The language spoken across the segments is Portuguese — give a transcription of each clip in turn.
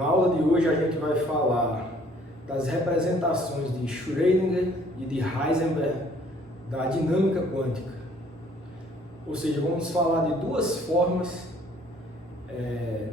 Na aula de hoje a gente vai falar das representações de Schrödinger e de Heisenberg da dinâmica quântica. Ou seja, vamos falar de duas formas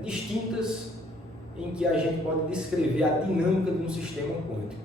distintas em que a gente pode descrever a dinâmica de um sistema quântico.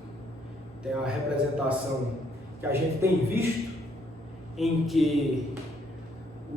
Tem a representação que a gente tem visto, em que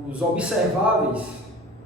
os observáveis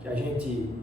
que a gente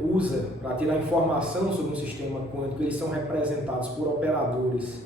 usa para tirar informação sobre um sistema quântico, eles são representados por operadores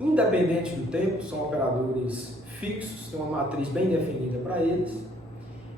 independentes do tempo, são operadores fixos, tem uma matriz bem definida para eles,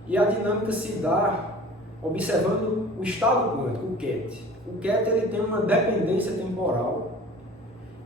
e a dinâmica se dá observando o estado quântico, o QET. O QET ele tem uma dependência temporal,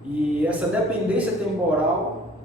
e essa dependência temporal,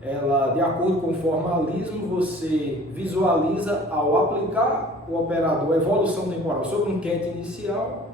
ela, de acordo com o formalismo, você visualiza ao aplicar o operador a evolução temporal sobre um QET inicial,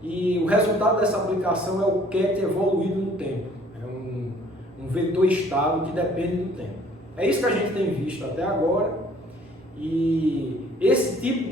e o resultado dessa aplicação é o QET evoluído no tempo. É um vetor estado que depende do tempo. É isso que a gente tem visto até agora, e esse tipo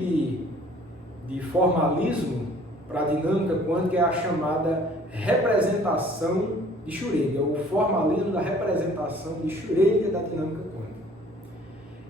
de formalismo para a dinâmica quântica é a chamada representação de Schrödinger, o formalismo da representação de Schrödinger da dinâmica quântica.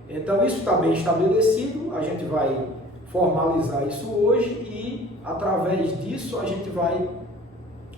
Então isso está bem estabelecido, a gente vai formalizar isso hoje e através disso a gente vai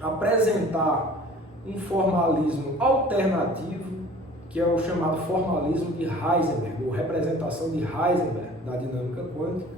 apresentar um formalismo alternativo, que é o chamado formalismo de Heisenberg, ou representação de Heisenberg da dinâmica quântica,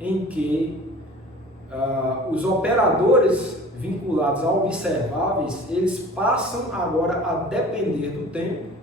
em que os operadores vinculados a observáveis, eles passam agora a depender do tempo,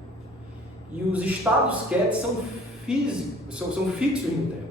e os estados QET são físicos, são fixos no tempo.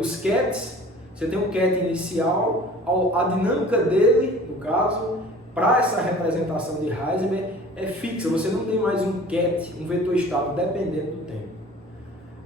Os QETs, você tem um QET inicial, a dinâmica dele, no caso, para essa representação de Heisenberg, é fixa, você não tem mais um QET, um vetor estado dependente do tempo.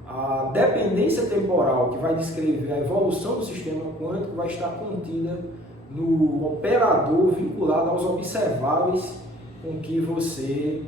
A dependência temporal que vai descrever a evolução do sistema quântico vai estar contida no operador vinculado aos observáveis com que você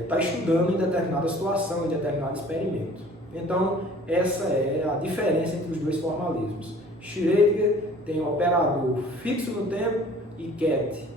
está estudando em determinada situação, em determinado experimento. Então, essa é a diferença entre os dois formalismos. Schrödinger tem um operador fixo no tempo e QET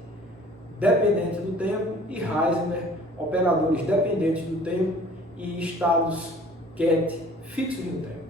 dependente do tempo, e Heisenberg, operadores dependentes do tempo e estados QET fixos no tempo.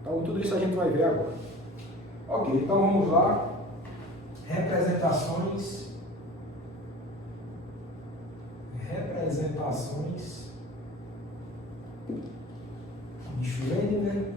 Então, tudo isso a gente vai ver agora. Ok, então vamos lá. Representações de Schrödinger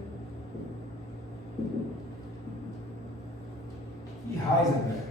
e Heisenberg.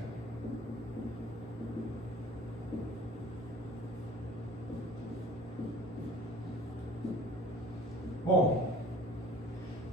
Bom,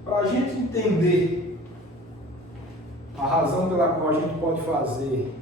para a gente entender a razão pela qual a gente pode fazer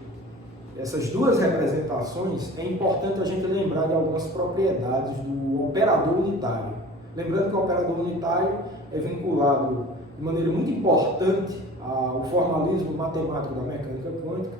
essas duas representações, é importante a gente lembrar de algumas propriedades do operador unitário. Lembrando que o operador unitário é vinculado de maneira muito importante ao formalismo matemático da mecânica quântica.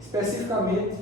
Especificamente,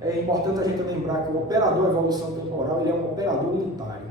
é importante a gente lembrar que o operador evolução temporal ele é um operador unitário.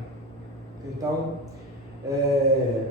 Então,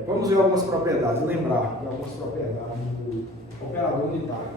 vamos ver algumas propriedades, lembrar de algumas propriedades do operador unitário.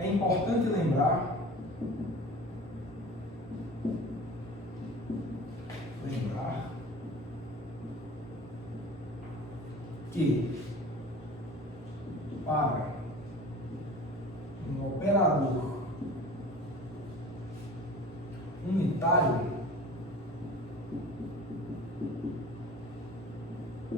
É importante lembrar que para um operador unitário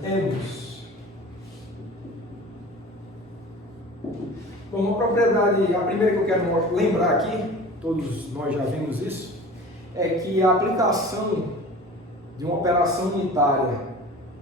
temos uma propriedade, a primeira que eu quero lembrar aqui, todos nós já vimos isso, é que a aplicação de uma operação unitária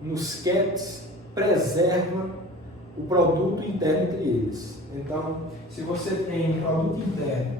nos QETs preserva o produto interno entre eles. Então, se você tem um produto interno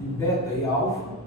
de beta e alfa,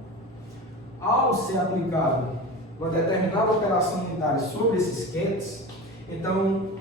ao ser aplicado uma determinada operação unitária sobre esses QETs, então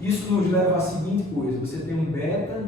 isso nos leva à seguinte coisa: você tem um beta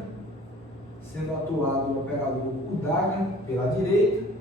sendo atuado no operador o Dagger pela direita,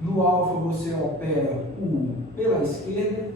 no alfa você opera o U pela esquerda,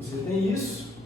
você tem isso,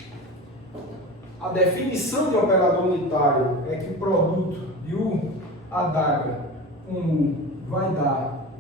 a definição de operador unitário é que o produto de U adaga com U vai dar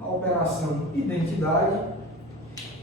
a operação identidade.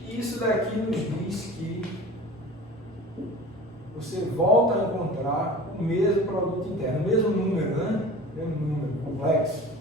E isso daqui nos diz que você volta a encontrar o mesmo produto interno, o mesmo número, né? O mesmo número complexo.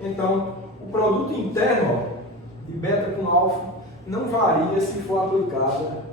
Então, o produto interno, ó, de beta com alfa não varia se for aplicada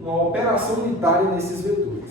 uma operação unitária nesses vetores.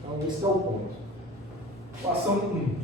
Então, esse é o ponto. Equação 1.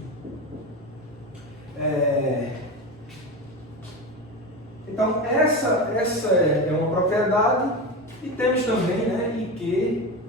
Então, essa é uma propriedade, e temos também, né, em que,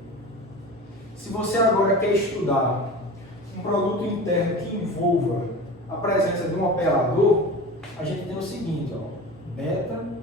se você agora quer estudar um produto interno que envolva a presença de um operador, a gente tem o seguinte, ó, beta,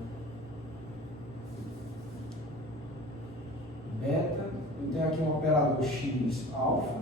eu tenho aqui um operador x alfa.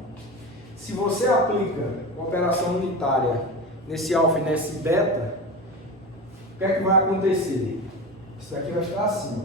Se você aplica uma operação unitária nesse alfa e nesse beta, o que é que vai acontecer? Isso aqui vai ficar assim,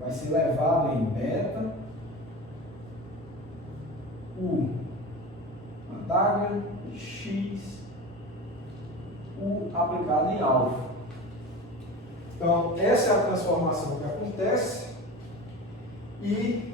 ó. Vai ser levado em beta, U adaga, x, U aplicado em alfa. Então, essa é a transformação que acontece, e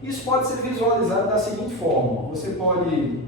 isso pode ser visualizado da seguinte forma. Você pode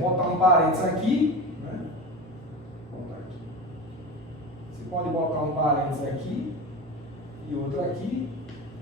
botar um parênteses aqui, né? Você pode botar um parênteses aqui e outro aqui.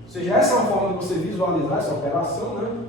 Ou seja, essa é uma forma de você visualizar essa operação, né?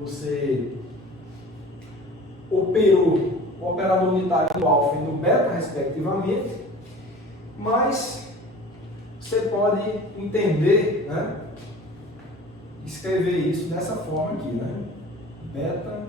Você operou o operador unitário no alfa e no beta, respectivamente, mas você pode entender, né? Escrever isso dessa forma aqui, né? Beta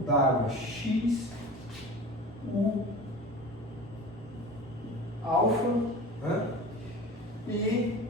adaga x U alfa, né? E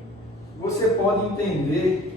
você pode entender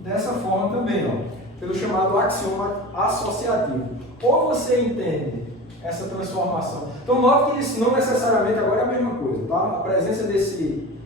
dessa forma também, ó, pelo chamado axioma associativo. Ou você entende essa transformação. Então, note que isso não necessariamente agora é a mesma coisa, tá? A presença desse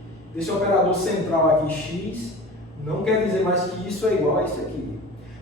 operador central aqui, x, não quer dizer mais que isso é igual a isso aqui.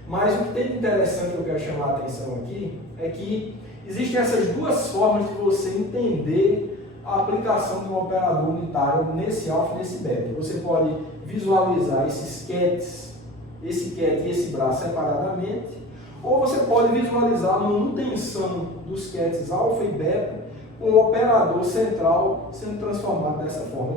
Mas o que tem de interessante que eu quero chamar a atenção aqui é que existem essas duas formas de você entender a aplicação de um operador unitário nesse alfa e nesse beta. Você pode visualizar esses cats, esse cat e esse braço separadamente, ou você pode visualizar a manutenção dos cats alfa e beta com o operador central sendo transformado dessa forma.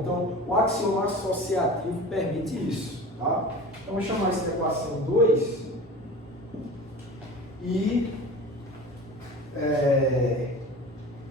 Então, o axioma associativo permite isso. Tá? Então, vou chamar isso de equação 2 e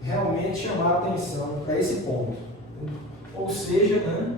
realmente chamar a atenção para esse ponto. Ou seja, né,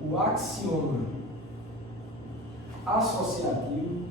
o axioma associativo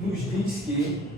nos diz que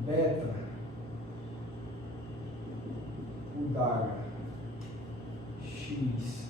beta adaga x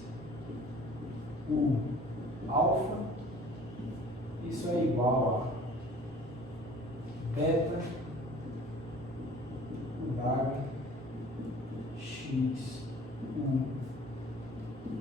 U alfa, isso é igual a beta adaga x U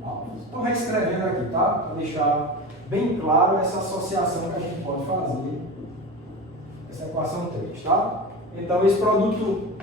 alfa. Estou reescrevendo aqui, tá? Para deixar bem claro essa associação que a gente pode fazer, essa equação 3, tá? Então, esse produto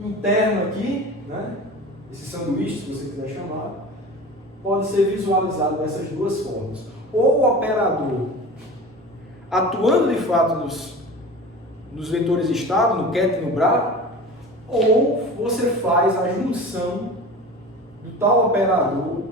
interno aqui, né? Esse sanduíche, se você quiser chamar, pode ser visualizado dessas duas formas. Ou o operador atuando de fato nos vetores estado, no cat e no bra, ou você faz a junção do tal operador,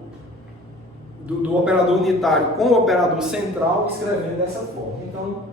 do operador unitário com o operador central, escrevendo dessa forma. Então,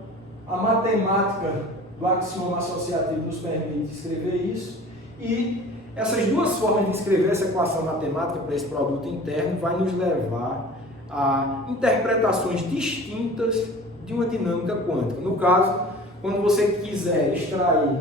a matemática do axioma associativo nos permite escrever isso, e essas duas formas de escrever essa equação matemática para esse produto interno vai nos levar a interpretações distintas de uma dinâmica quântica. No caso, quando você quiser extrair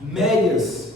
médias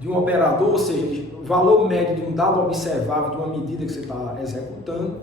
de um operador, ou seja, o valor médio de um dado observável de uma medida que você está executando,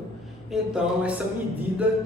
então essa medida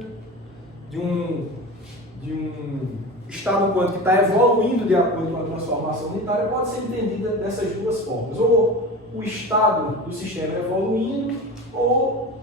de um estado quântico que está evoluindo de acordo com a transformação unitária pode ser entendida dessas duas formas. Ou o estado do sistema evoluindo, ou,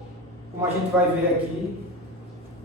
como a gente vai ver aqui,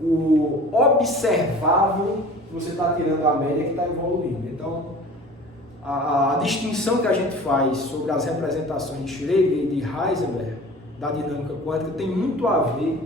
o observável, você está tirando a média que está evoluindo. Então, a distinção que a gente faz sobre as representações de Schrödinger e de Heisenberg da dinâmica quântica tem muito a ver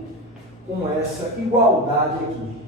com essa igualdade aqui,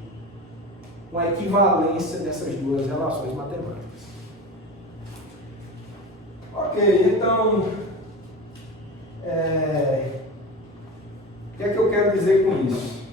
com a equivalência dessas duas relações matemáticas. Ok, então, o que é que eu quero dizer com isso?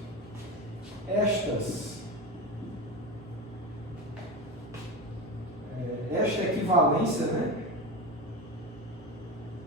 Esta equivalência, né?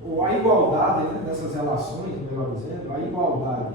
Ou a igualdade, né, dessas relações, melhor dizendo, a igualdade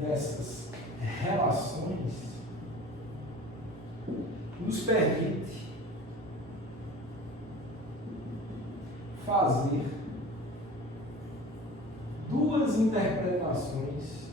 dessas relações nos permite fazer duas interpretações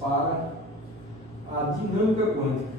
para a dinâmica quântica.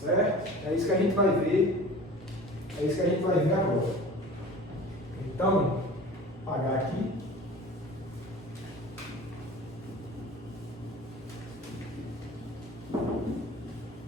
Certo? É isso que a gente vai ver. É isso que a gente vai ver agora. Então, vou apagar aqui.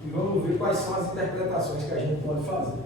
E vamos ver quais são as interpretações que a gente pode fazer.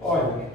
Olha,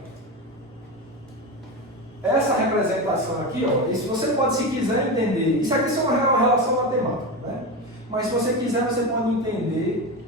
essa representação aqui, ó, isso você pode, se quiser entender, isso aqui é uma relação matemática, né? Mas se você quiser, você pode entender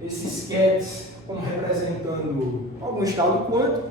esses sketches como representando algum estado quântico,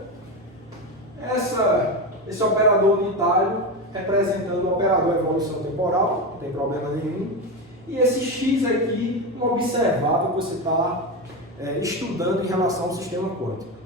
esse operador unitário representando o operador evolução temporal, não tem problema nenhum, e esse x aqui, um observável que você está estudando em relação ao sistema quântico.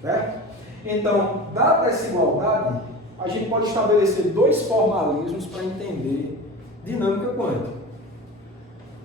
Certo? Então, dada essa igualdade, a gente pode estabelecer dois formalismos para entender dinâmica quântica.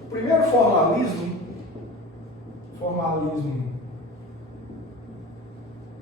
O primeiro formalismo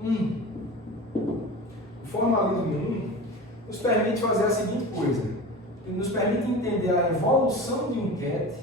1, nos permite fazer a seguinte coisa: ele nos permite entender a evolução de um ket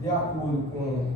de acordo com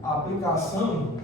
a aplicação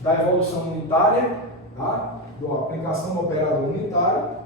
da evolução unitária, tá? Da aplicação do operador unitário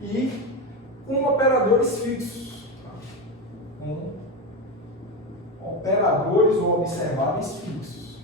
e com operadores fixos, tá? Com operadores ou observáveis fixos.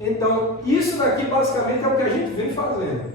Então, isso daqui basicamente é o que a gente vem fazendo.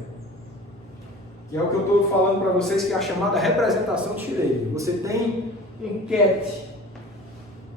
Que é o que eu estou falando para vocês, que é a chamada representação de Schrödinger. Você tem um ket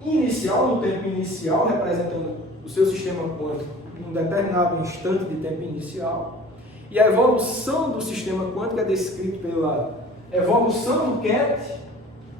inicial, no tempo inicial, representando o seu sistema quântico em um determinado instante de tempo inicial, e a evolução do sistema quântico é descrita pela evolução do ket,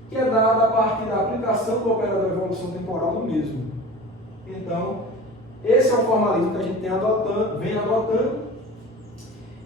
que é dada a partir da aplicação do operador evolução temporal no mesmo. Então, esse é o formalismo que a gente vem adotando,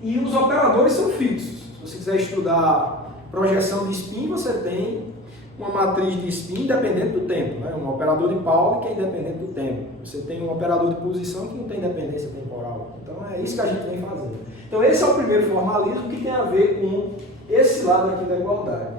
e os operadores são fixos. Se você quiser estudar projeção de spin, você tem uma matriz de spin independente do tempo, né? Um operador de Pauli que é independente do tempo. Você tem um operador de posição que não tem dependência temporal. Então é isso que a gente vem fazendo. Então esse é o primeiro formalismo que tem a ver com esse lado aqui da igualdade.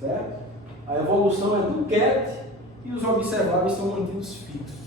Certo? A evolução é do ket e os observáveis são mantidos fixos.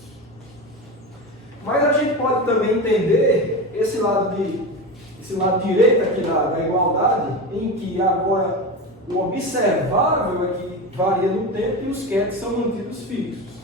Mas a gente pode também entender esse lado direito aqui da igualdade, em que agora o observável é que varia no tempo e os kets são mantidos fixos.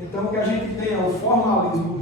Então, o que a gente tem é o formalismo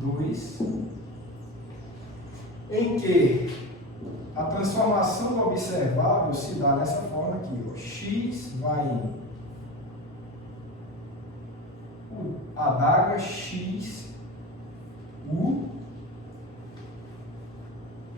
2. Em que a transformação do observável se dá dessa forma aqui. Ó. X vai em adaga X U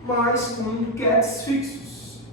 mas com kets fixos.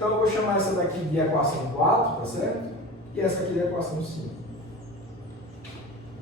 Então eu vou chamar essa daqui de equação 4, tá certo? E essa aqui de equação 5.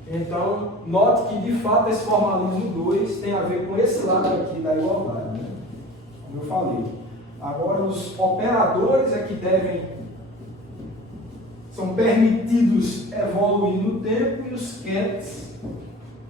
Então, note que de fato esse formalismo 2 tem a ver com esse lado aqui da igualdade, né? Como eu falei. Agora os operadores é que são permitidos evoluir no tempo e os quets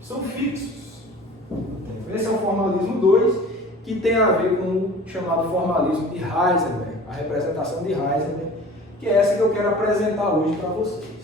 são fixos no tempo. Esse é o formalismo 2, que tem a ver com o chamado formalismo de Heisenberg, a representação de Heisenberg, que é essa que eu quero apresentar hoje para vocês.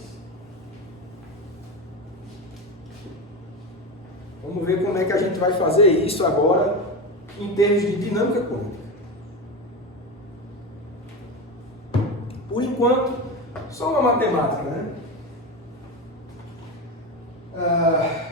Vamos ver como é que a gente vai fazer isso agora em termos de dinâmica quântica. Por enquanto, só uma matemática, né?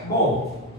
Bom,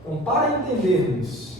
então para entendermos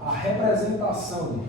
a representação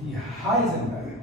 de Heisenberg,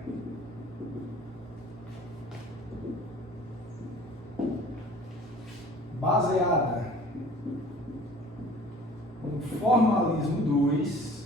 baseada no formalismo 2,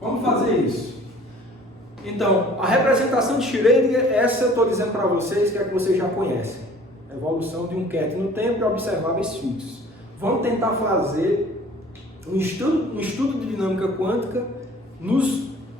vamos fazer isso. Então, a representação de Schrödinger, essa eu estou dizendo para vocês que é que vocês já conhecem. A evolução de um ket no tempo e observáveis fixos. Vamos tentar fazer um estudo de dinâmica quântica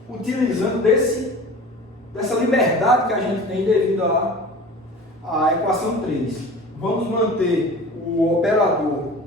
utilizando dessa liberdade que a gente tem devido à equação 3. Vamos manter o operador,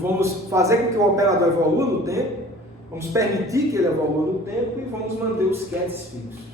vamos fazer com que o operador evolua no tempo, vamos permitir que ele evolua no tempo e vamos manter os quets fixos.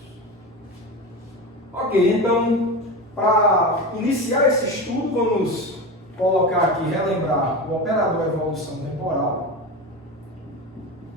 Ok, então, para iniciar esse estudo, vamos colocar aqui, relembrar o operador evolução temporal,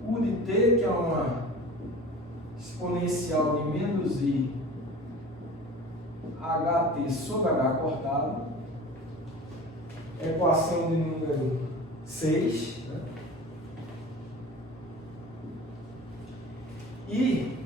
U de t, que é uma exponencial de menos i ht sobre h cortado, equação de número 6, né? E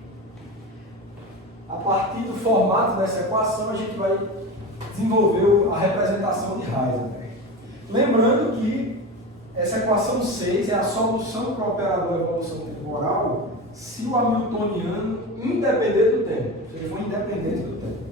a partir do formato dessa equação a gente vai desenvolver a representação de Heisenberg. Lembrando que essa equação 6 é a solução para o operador evolução temporal se o hamiltoniano independer do tempo, se ele for independente do tempo.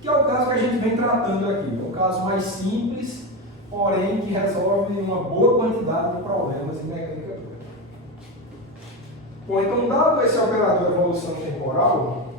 Que é o caso que a gente vem tratando aqui. É o caso mais simples, porém que resolve uma boa quantidade de problemas em mecânica quântica. Bom, então, dado esse operador evolução temporal,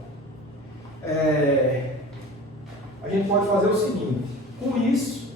a gente pode fazer o seguinte. Com isso,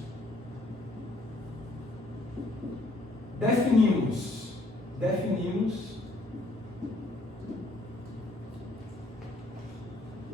definimos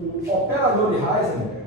o operador de Heisenberg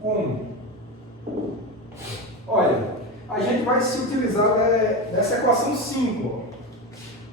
como, olha, a gente vai se utilizar dessa equação 5. Ó.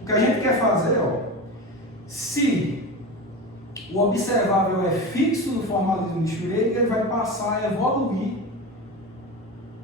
O que a gente quer fazer, se o observável é fixo no formalismo de Schrödinger, ele vai passar a evoluir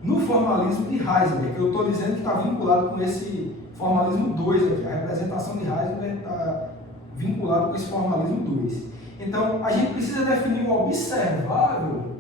no formalismo de Heisenberg, que eu estou dizendo que está vinculado com esse formalismo 2 aqui. A representação de Heisenberg está vinculada com esse formalismo 2. Então, a gente precisa definir o observável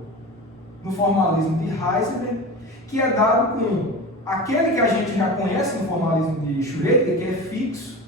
no formalismo de Heisenberg, que é dado com aquele que a gente já conhece no formalismo de Schrödinger, que é fixo,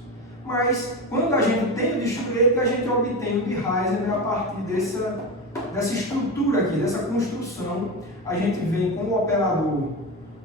mas quando a gente tem o de Schrödinger, a gente obtém o de Heisenberg a partir dessa estrutura aqui, dessa construção. A gente vem com o operador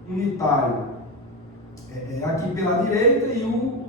unitário aqui pela direita e o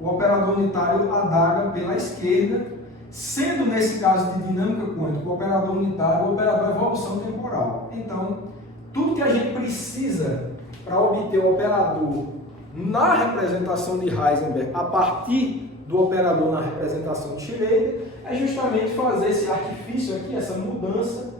operador unitário adaga pela esquerda, sendo nesse caso de dinâmica quântica o operador unitário o operador evolução temporal. Então, tudo que a gente precisa para obter o operador na representação de Heisenberg a partir do operador na representação de Schrödinger é justamente fazer esse artifício aqui, essa mudança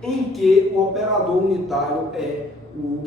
em que o operador unitário é o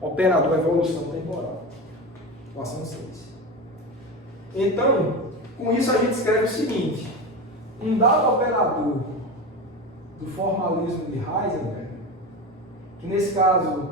operador evolução temporal. Equação 6. Então, com isso a gente escreve o seguinte: um dado operador do formalismo de Heisenberg que nesse caso,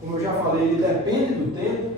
como eu já falei, ele depende do tempo,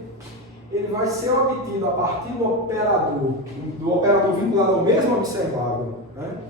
ele vai ser obtido a partir do operador vinculado ao mesmo observável, né?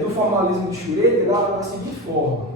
Do formalismo de Schrödinger da seguinte forma: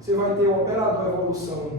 você vai ter o operador evolução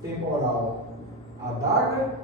temporal adaga,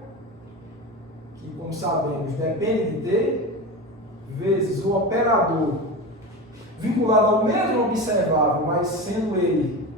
que, como sabemos, depende de t, vezes o operador vinculado ao mesmo observável, mas sendo ele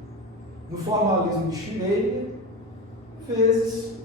no formalismo de Schrödinger, vezes,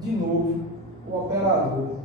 de novo, o operador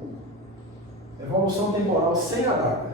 evolução temporal sem adaga.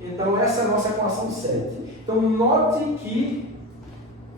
Então, essa é a nossa equação 7. Então, note que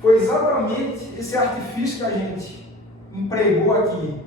foi exatamente esse artifício que a gente empregou aqui,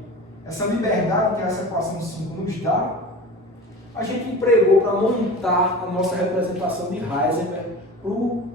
essa liberdade que essa equação 5 nos dá, a gente empregou para montar a nossa representação de Heisenberg para o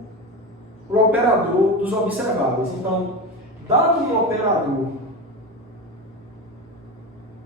operador dos observáveis. Então, dado um operador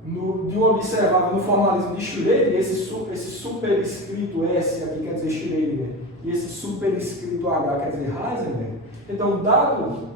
de um observável no formalismo de Schrödinger, esse superescrito S aqui quer dizer Schrödinger, e esse superescrito H quer dizer Heisenberg, então, dado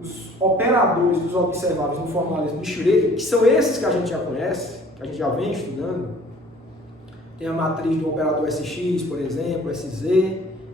os operadores dos observáveis no formalismo de Schrödinger, que são esses que a gente já conhece, que a gente já vem estudando, tem a matriz do operador SX, por exemplo, SZ.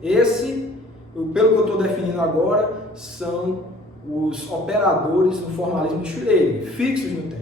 Esse, pelo que eu estou definindo agora, são os operadores no formalismo de Schrödinger, fixos no tempo.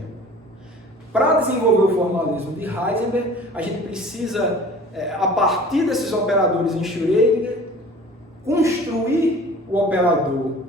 Para desenvolver o formalismo de Heisenberg, a gente precisa, a partir desses operadores em Schrödinger, construir o operador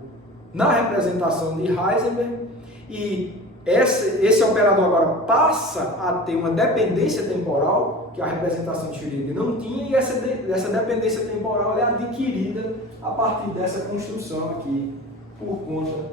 na representação de Heisenberg, e esse operador agora passa a ter uma dependência temporal que a representação de Schrödinger não tinha, e essa dependência temporal é adquirida a partir dessa construção aqui, por conta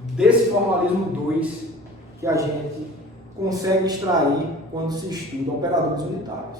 desse formalismo 2 que a gente consegue extrair quando se estuda operadores unitários.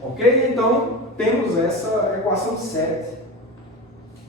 Ok? Então, temos essa equação 7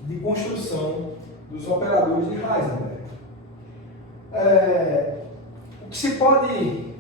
de construção dos operadores de Heisenberg. O que se pode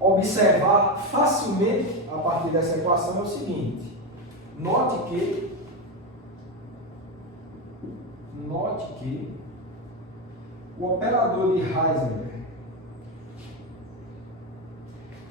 observar facilmente a partir dessa equação é o seguinte: note que o operador de Heisenberg,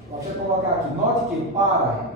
vou até colocar aqui, note que para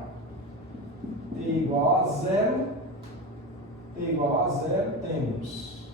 t igual a zero, temos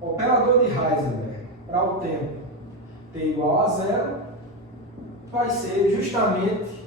o operador de Heisenberg para o tempo t igual a zero vai ser justamente,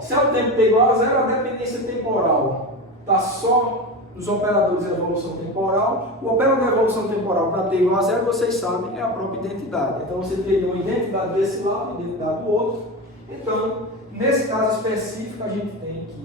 se é o tempo t igual a zero, a dependência temporal está só nos operadores de evolução temporal. O operador de evolução temporal para t igual a zero, vocês sabem, é a própria identidade. Então, você teria uma identidade desse lado, uma identidade do outro. Então, nesse caso específico, a gente tem que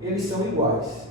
eles são iguais.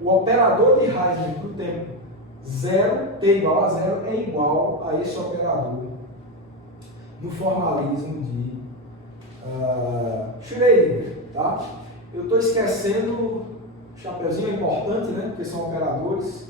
O operador de Heisenberg para o tempo 0, t igual a zero, é igual a esse operador no formalismo de Schrödinger. Tá? Eu estou esquecendo, chapeuzinho é importante, né? Porque são operadores.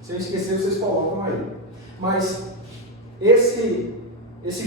Se eu esquecer, vocês colocam aí. Mas esse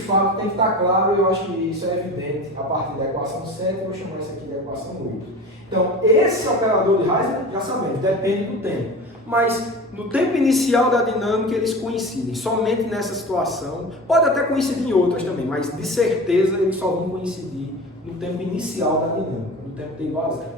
fato tem que estar claro, e eu acho que isso é evidente a partir da equação 7, eu vou chamar isso aqui de equação 8. Então, esse operador de Heisenberg, já sabemos, depende do tempo. Mas, no tempo inicial da dinâmica, eles coincidem. Somente nessa situação, pode até coincidir em outras também, mas de certeza eles só vão coincidir no tempo inicial da dinâmica, no tempo t igual a zero.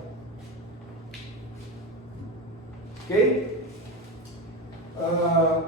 Ok?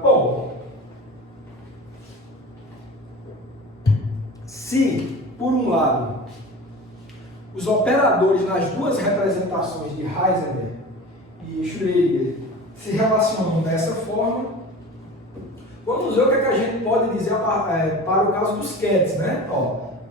Bom, se, por um lado, os operadores nas duas representações de Heisenberg e Schrödinger se relacionam dessa forma, vamos ver o que a gente pode dizer para o caso dos Qets, né?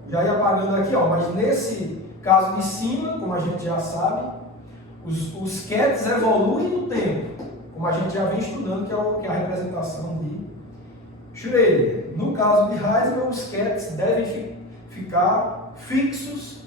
Já ia apagando aqui, mas nesse caso de cima, como a gente já sabe, os Qets evoluem no tempo, como a gente já vem estudando, que é a representação de Schrödinger. No caso de Heisenberg, os Qets devem ficar fixos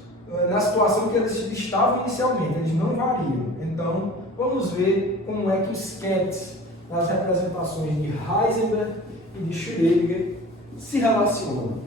na situação que eles estavam inicialmente, eles não variam. Então, vamos ver como é que os Qets nas representações de Heisenberg e de Schrödinger se relacionam.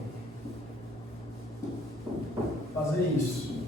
Fazer isso.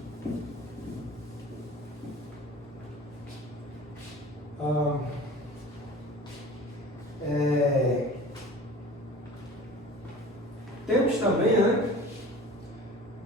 Temos também, né,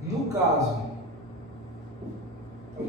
no caso,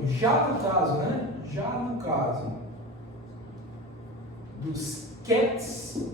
já no caso dos QETs,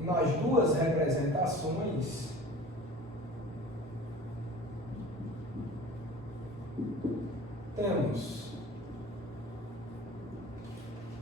nas duas representações,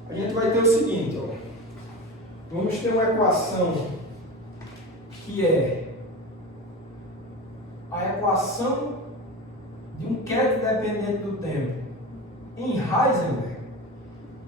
a gente vai ter o seguinte, ó, vamos ter uma equação que é a equação de um QET dependente do tempo em Heisenberg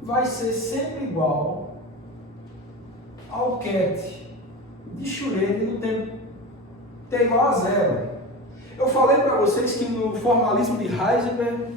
vai ser sempre igual ao QET de Schrödinger no tempo t igual a zero. Eu falei para vocês que no formalismo de Heisenberg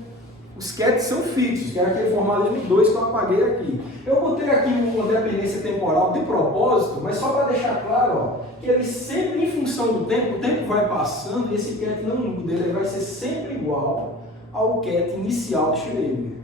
os QETs são fixos, que era aquele formalismo 2 que eu apaguei aqui. Eu botei aqui uma dependência temporal de propósito, mas só para deixar claro, ó, que ele sempre, em função do tempo, o tempo vai passando e esse QET não muda, ele vai ser sempre igual ao QET inicial de Schrödinger.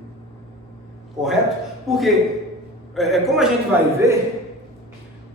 Correto? Porque, como a gente vai ver,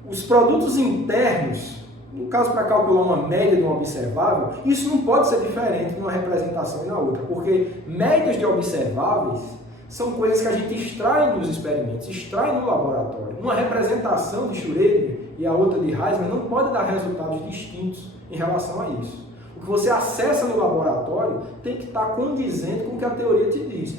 os produtos internos, no caso para calcular uma média de um observável, isso não pode ser diferente numa representação e na outra, porque médias de observáveis são coisas que a gente extrai nos experimentos, extrai no laboratório. Uma representação de Schrödinger e a outra de Heisenberg não pode dar resultados distintos em relação a isso. O que você acessa no laboratório tem que estar condizente com o que a teoria te diz,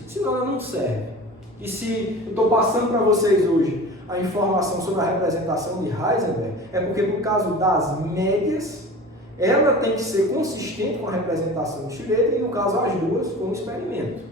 senão ela não serve. E se eu estou passando para vocês hoje a informação sobre a representação de Heisenberg, é porque no caso das médias, ela tem que ser consistente com a representação de Schrödinger e no caso as duas com o experimento.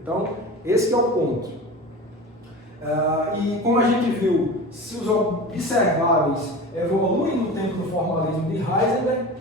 Então, esse é o ponto. E como a gente viu, se os observáveis evoluem no tempo do formalismo de Heisenberg,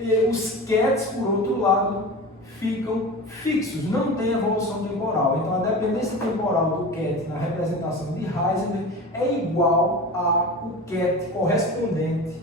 e os QETs, por outro lado, ficam fixos, não tem evolução temporal. Então, a dependência temporal do QET na representação de Heisenberg é igual ao QET correspondente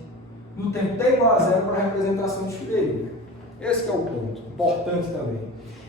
no tempo t igual a zero para a representação de Schrödinger. Esse é o ponto, importante também.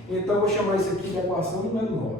Então, eu vou chamar isso aqui de equação número 9.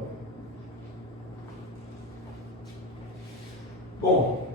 Bom,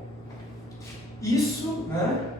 isso, né,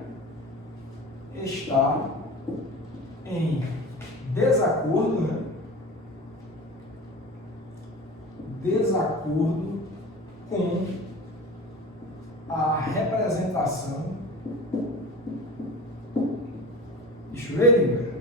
está em desacordo, né? Desacordo com a representação de Schrödinger.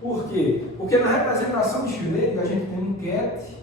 Por quê? Porque na representação de Schrödinger a gente tem um QET,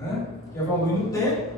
né, que evolui no tempo,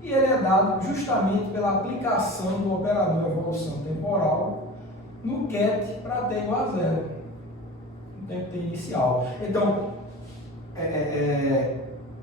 e ele é dado justamente pela aplicação do operador evolução temporal no QET para t igual a zero, no tempo t inicial. Então,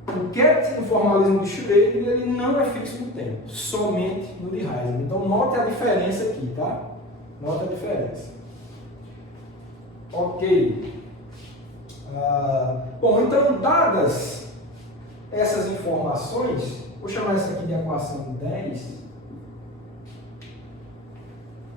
o QET no formalismo de Schrödinger ele não é fixo no tempo, somente no de Heisenberg. Então, note a diferença aqui, tá? Note a diferença. Ok. Bom, então, dadas essas informações, vou chamar isso aqui de equação 10.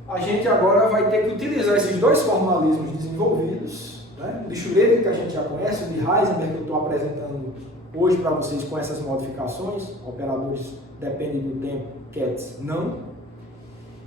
A gente agora vai ter que utilizar esses dois formalismos desenvolvidos, né? O de Schrödinger, que a gente já conhece, o de Heisenberg, que eu estou apresentando hoje para vocês com essas modificações, operadores dependem do tempo, QETs não.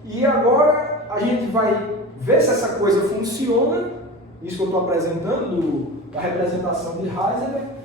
E agora a gente vai ver se essa coisa funciona, isso que eu estou apresentando, da representação de Heisenberg.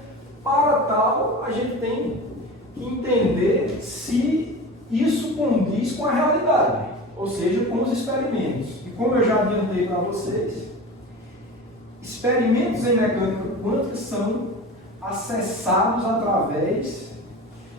Para tal, a gente tem que entender se isso condiz com a realidade, ou seja, com os experimentos. E como eu já adiantei para vocês, experimentos em mecânica quântica são acessados através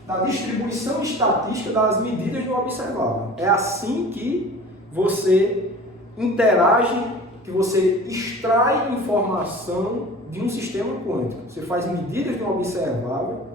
da distribuição estatística das medidas do observável. É assim que você interage, que você extrai informação de um sistema quântico. Você faz medidas do observável,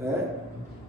né,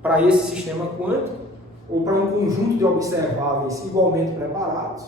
para esse sistema quântico, ou para um conjunto de observáveis igualmente preparados,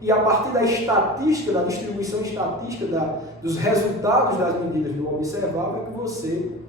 e a partir da estatística, da distribuição estatística dos resultados das medidas do observável, que você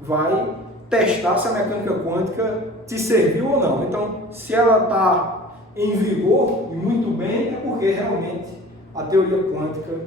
vai testar se a mecânica quântica te serviu ou não. Então, se ela está em vigor, e muito bem, é porque realmente a teoria quântica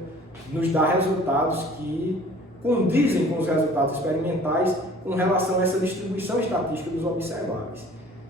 nos dá resultados que condizem com os resultados experimentais com relação a essa distribuição estatística dos observáveis.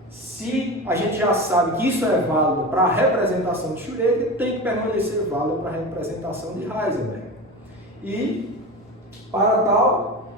Se a gente já sabe que isso é válido para a representação de Schrödinger, tem que permanecer válido para a representação de Heisenberg. E, para tal,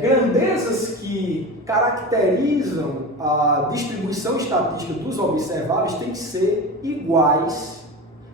grandezas que caracterizam a distribuição estatística dos observáveis têm que ser iguais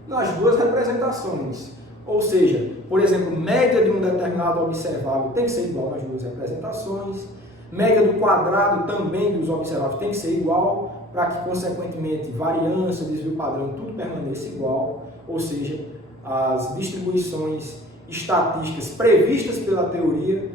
nas duas representações. Ou seja, por exemplo, média de um determinado observável tem que ser igual nas duas representações, média do quadrado também dos observáveis tem que ser igual, para que, consequentemente, variância, desvio padrão, tudo permaneça igual, ou seja, as distribuições estatísticas previstas pela teoria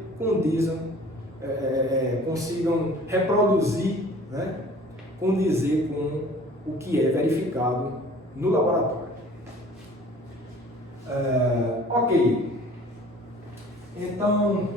consigam reproduzir, né, condizer com o que é verificado no laboratório. Ok. Então,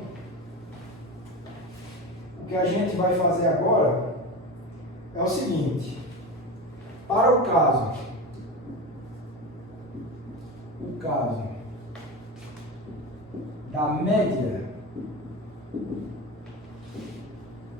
o que a gente vai fazer agora é o seguinte: para o caso da média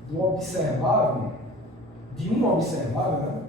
do observável, de um observável, né?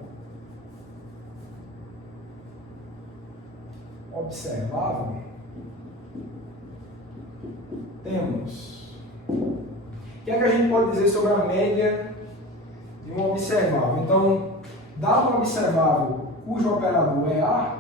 Observável, temos. O que é que a gente pode dizer sobre a média de um observável? Então, dá um observável cujo operador é A.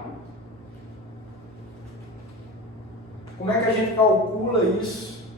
Como é que a gente calcula isso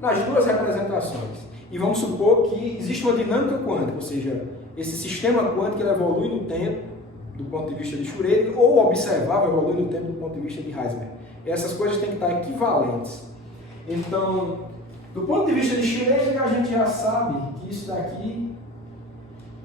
nas duas representações? E vamos supor que existe uma dinâmica quântica, ou seja, esse sistema quântico ele evolui no tempo do ponto de vista de Schrödinger, ou o observável evolui no tempo do ponto de vista de Heisenberg. E essas coisas têm que estar equivalentes. Então, do ponto de vista de Schrödinger, a gente já sabe que isso daqui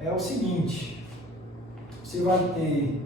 é o seguinte: você vai ter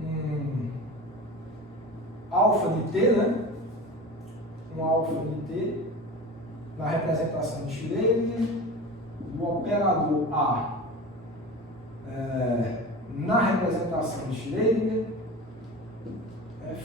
um alfa de t, né? Um alfa de t na representação de Schrödinger, o operador A na representação de Schrödinger,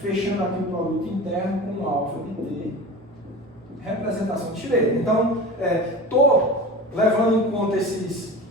fechando aqui o produto interno com um alfa de t, representação de Schrödinger. Então, estou levando em conta esses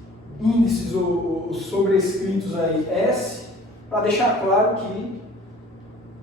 índices ou sobrescritos aí S, para deixar claro que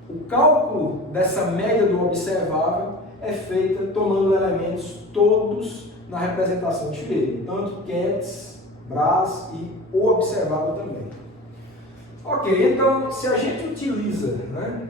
o cálculo dessa média do observável é feita tomando elementos todos na representação de Schrödinger, tanto Katz, Braz e o observável também. Ok, então se a gente utiliza, né,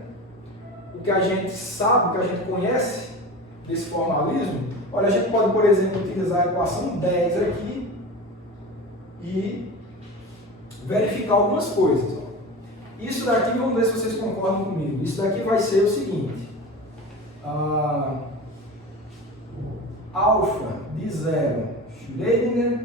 o que a gente sabe, o que a gente conhece desse formalismo, olha, a gente pode, por exemplo, utilizar a equação 10 aqui e verificar algumas coisas. Isso daqui, vamos ver se vocês concordam comigo. Isso daqui vai ser o seguinte: alfa de 0, Schrödinger,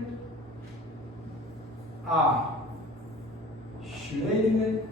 A, Schrödinger,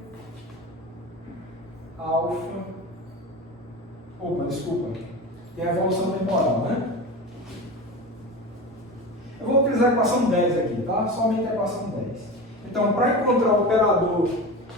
alfa, desculpa, tem a evolução temporal, né? Eu vou utilizar a equação 10 aqui, tá? Somente a equação 10. Então, para encontrar o operador,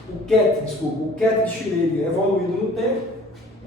o Ket de Schrödinger evoluído no tempo,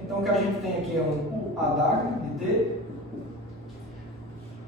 então o que a gente tem aqui é um AW de T.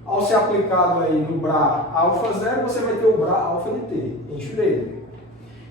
Ao ser aplicado aí no Bra alfa 0, você vai ter o Bra alfa de T em Schrödinger.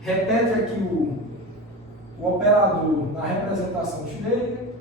Repete aqui o operador na representação de Schrödinger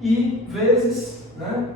e vezes, né,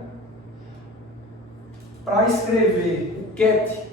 para escrever o Ket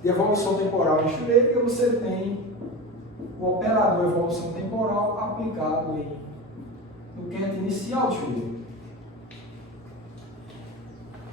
de evolução temporal em Schrödinger, você tem o operador evolução temporal aplicado no Ket inicial de Schrödinger.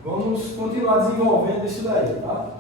Vamos continuar desenvolvendo isso daí, tá?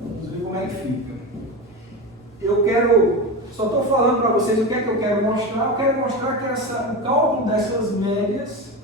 Vamos ver como é que fica. Só estou falando para vocês o que é que eu quero mostrar. Eu quero mostrar que o cálculo dessas médias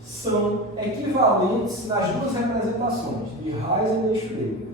são equivalentes nas duas representações, de Heisenberg e Schrödinger.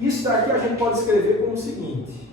Isso daqui a gente pode escrever como o seguinte: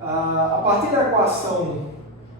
a partir da equação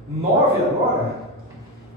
9 agora,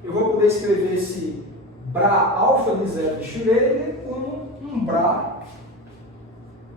eu vou poder escrever esse Bra alfa de 0 de Schrödinger como um Bra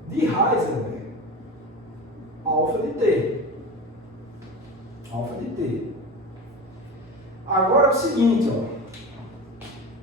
de Heisenberg. alfa de t. Alfa de t. Agora é o seguinte, ó.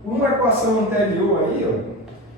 Uma equação anterior aí, ó.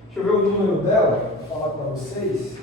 Deixa eu ver o número dela, vou falar para vocês.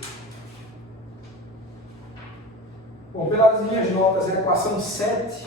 Bom, pelas minhas notas, é a equação 7.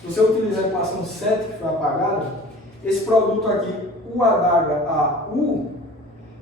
Se você utilizar a equação 7, que foi apagada, esse produto aqui, UH-AU,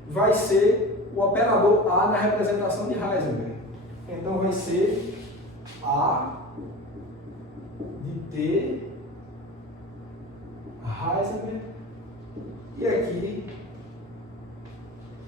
vai ser o operador A na representação de Heisenberg. Então, vai ser A de T, Heisenberg, e aqui,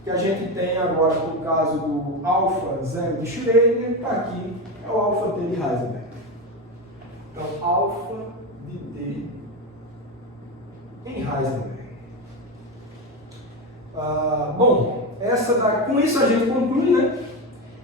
que a gente tem agora, no caso do alfa zero de Schrödinger, aqui é o alfa T de Heisenberg. Então, alfa de T em Heisenberg. Bom, com isso a gente conclui, né?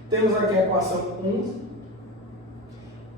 Temos aqui a equação 1.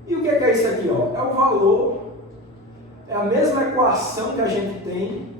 E o que é isso aqui? Ó? É o valor, é a mesma equação que a gente tem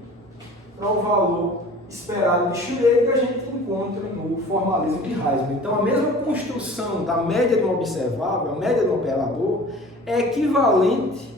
para o valor esperado de Schrödinger que a gente encontra no formalismo de Heisenberg. Então, a mesma construção da média do observável, a média do operador, é equivalente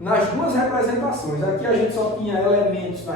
nas duas representações. Aqui a gente só tinha elementos da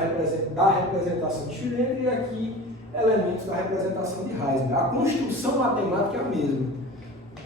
representação de Schrödinger e aqui elementos da representação de Heisenberg. A construção matemática é a mesma.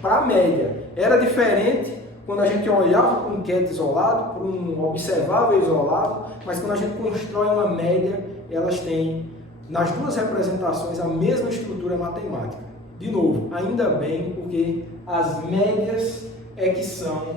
Para a média, era diferente quando a gente olhava para um ket isolado, para um observável isolado, mas quando a gente constrói uma média, elas têm, nas duas representações, a mesma estrutura matemática. De novo, ainda bem, porque as médias é que são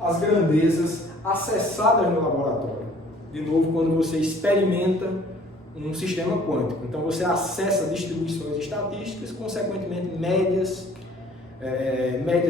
as grandezas acessadas no laboratório. De novo, quando você experimenta um sistema quântico. Então, você acessa distribuições estatísticas, consequentemente, médias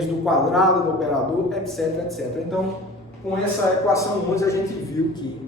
do quadrado do operador, etc, etc. Então, com essa equação 11, a gente viu que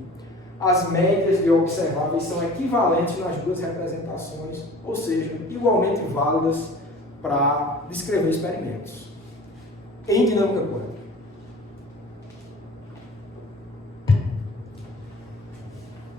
as médias de observáveis são equivalentes nas duas representações, ou seja, igualmente válidas para descrever experimentos em dinâmica quântica.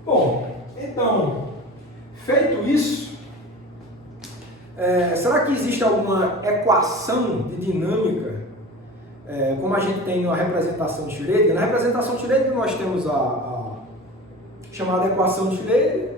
Bom, então, feito isso, será que existe alguma equação de dinâmica, como a gente tem na representação de Schrödinger? Na representação de Schrödinger nós temos a chamada equação de Schrödinger,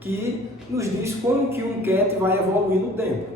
que nos diz como que um ket vai evoluir no tempo.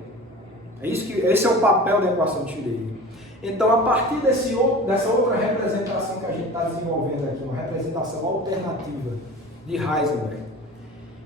Esse é o papel da equação de Schrödinger. Então, a partir dessa outra representação que a gente está desenvolvendo aqui, uma representação alternativa de Heisenberg,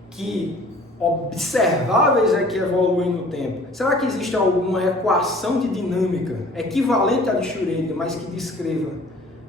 que observáveis é que evoluem no tempo. Será que existe alguma equação de dinâmica equivalente à de Schrödinger, mas que descreva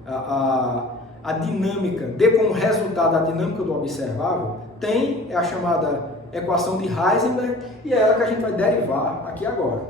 a dinâmica, dê como resultado a dinâmica do observável? Tem, é a chamada equação de Heisenberg, e é ela que a gente vai derivar aqui agora.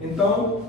Então,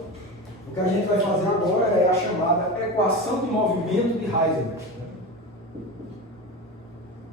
o que a gente vai fazer agora é a chamada equação de movimento de Heisenberg.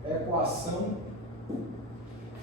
Equação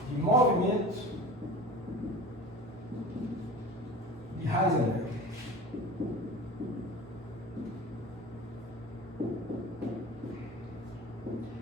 de movimento de Heisenberg.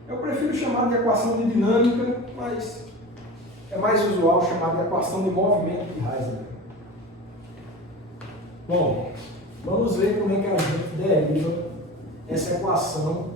Eu prefiro chamar de equação de dinâmica, mas é mais usual chamar de equação de movimento de Heisenberg. Bom, vamos ver como é que a gente deriva essa equação,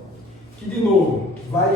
que, de novo, vai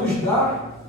nos dar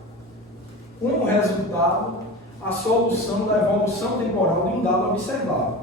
como resultado a solução da evolução temporal de um dado observável.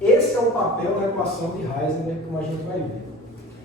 Esse é o papel da equação de Heisenberg, como a gente vai ver.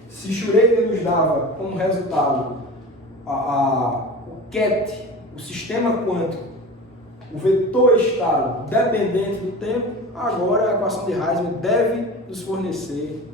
Se Schrödinger nos dava como resultado o ket, o sistema quântico, o vetor estado dependente do tempo, agora a equação de Heisenberg deve nos fornecer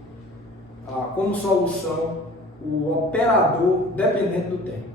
como solução o operador dependente do tempo.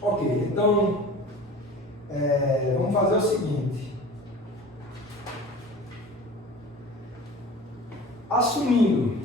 Ok, então vamos fazer o seguinte. Assumindo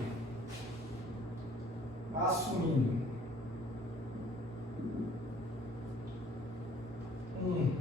um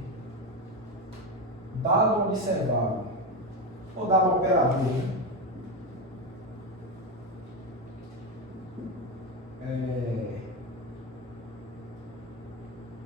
dado observável, ou dado operador,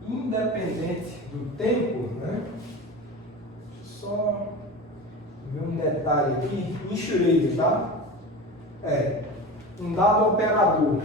independente do tempo, né? Só ver um detalhe aqui, em Schrödinger, tá? Um dado operador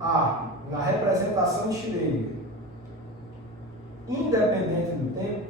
A, na representação de Schrödinger, independente do tempo,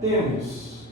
temos,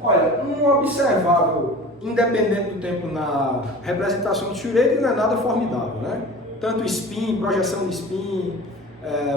olha, um observável independente do tempo na representação de Schrödinger não é nada formidável, né? Tanto spin, projeção de spin,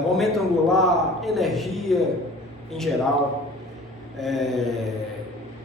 momento angular, energia em geral,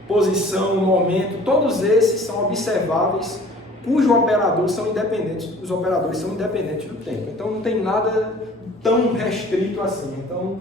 posição, momento, todos esses são observáveis cujo operador são independentes, os operadores são independentes do tempo. Então não tem nada tão restrito assim. Então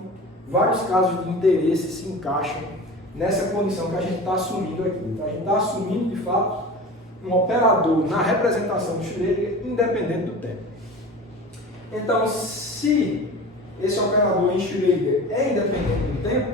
vários casos de interesse se encaixam nessa condição que a gente está assumindo aqui. Então a gente está assumindo de fato um operador na representação de Schrödinger independente do tempo. Então se esse operador em Schrödinger é independente do tempo,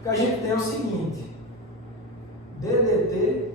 o que a gente tem é o seguinte: ddt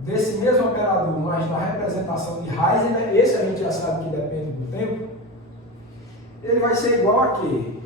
desse mesmo operador, mas na representação de Heisenberg, esse a gente já sabe que depende do tempo, ele vai ser igual a quê?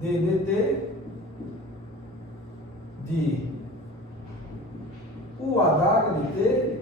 ddt de UH de t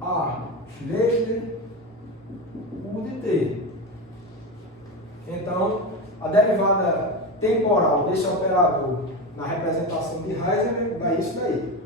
a Schrödinger U de t. Então, a derivada temporal desse operador na representação de Heisenberg dá isso daí.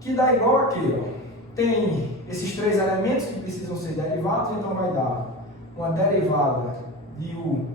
Que dá igual aqui, ó. Tem esses três elementos que precisam ser derivados, então vai dar uma derivada de U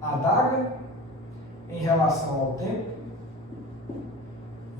adaga em relação ao tempo,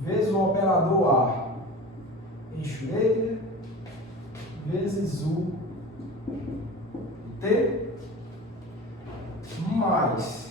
vezes o operador A em Schrödinger, vezes U T, mais,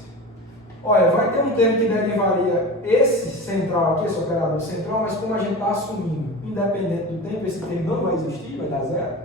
olha, vai ter um termo que derivaria esse central aqui, esse operador central, mas como a gente está assumindo independente do tempo, esse termo não vai existir, vai dar zero,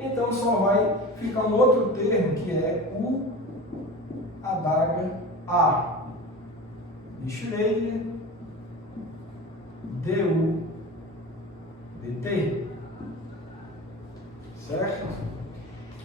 então só vai ficar um outro termo que é U adaga A de Schrödinger du dt. Certo?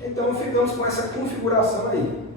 Então ficamos com essa configuração aí.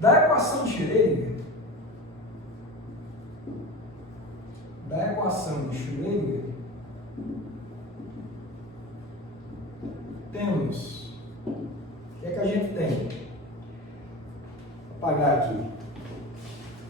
Da equação de Schrödinger, temos, o que é que a gente tem? Vou apagar aqui.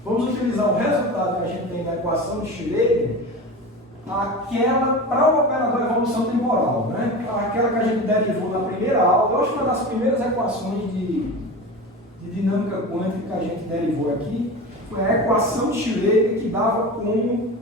Vamos utilizar o resultado que a gente tem da equação de Schrödinger, aquela para o operador de evolução temporal, né? Aquela que a gente derivou na primeira aula. Eu acho que uma das primeiras equações de dinâmica quântica que a gente derivou aqui foi a equação de Schrödinger, que dava como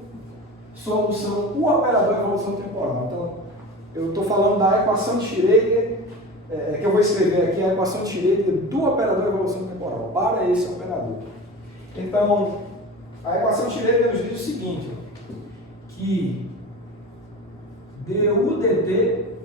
solução o operador de evolução temporal. Então, eu estou falando da equação de Schrödinger, que eu vou escrever aqui, a equação de Schrödinger do operador de evolução temporal, para esse operador. Então, a equação de Schrödinger nos diz o seguinte, que du dt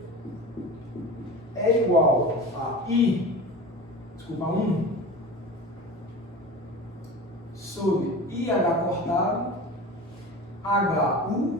é igual a 1 sobre IH cortado HU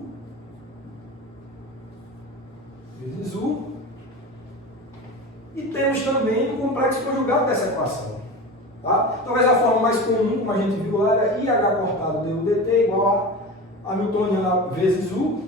vezes U, e temos também o complexo conjugado dessa equação. Tá? Talvez a forma mais comum, como a gente viu, era IH cortado du dt igual a Hamiltoniana vezes U,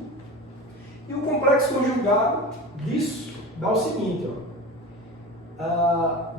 e o complexo conjugado disso dá o seguinte,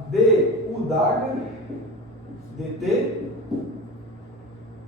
du adaga dt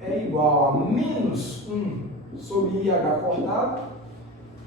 é igual a menos 1 sobre IH cortado,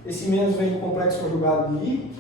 esse menos vem do complexo conjugado de I,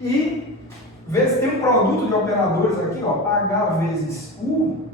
e vezes tem um produto de operadores aqui, ó, H vezes U,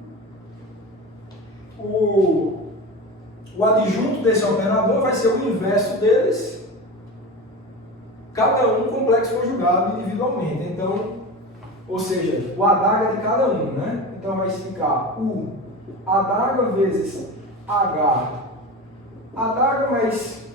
o adjunto desse operador vai ser o inverso deles, cada um complexo conjugado individualmente. Então, ou seja, o adaga de cada um, né? Então vai ficar U adaga vezes H adaga, mas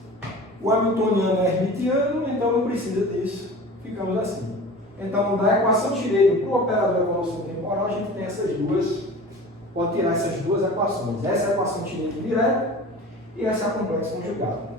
o hamiltoniano é hermitiano, então não precisa disso. Ficamos assim. Então, da equação de Schrödinger para o operador de evolução temporal, a gente tem essas duas, pode tirar essas duas equações. Essa é a equação de Schrödinger direta e essa é a complexo conjugado.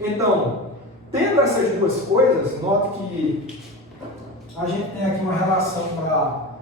Então, tendo essas duas coisas, note que a gente tem aqui uma relação para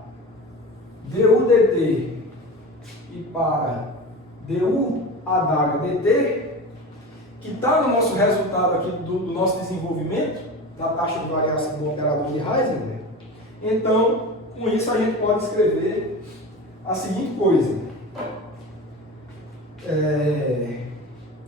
du dt e para du adaga dt, que está no nosso resultado aqui do nosso desenvolvimento, da taxa de variação do operador de Heisenberg. Então, com isso a gente pode escrever a seguinte coisa.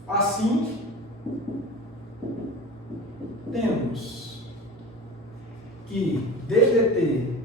Assim, temos que ddt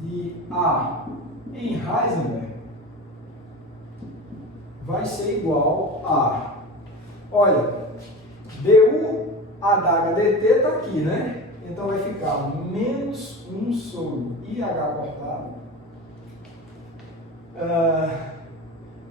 de A em Heisenberg vai ser igual a, olha, du adaga dt está aqui, né? Então vai ficar menos 1 sobre IH cortado.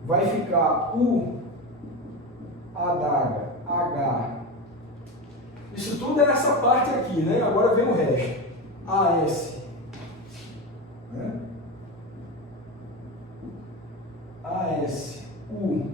Vai ficar U adaga H. Isso tudo é essa parte aqui, né? Agora vem o resto. AS. Né? AS U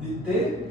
de T.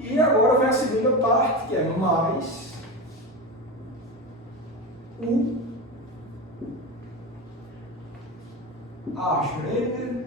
E agora vem a segunda parte, que é mais U A Schrödinger.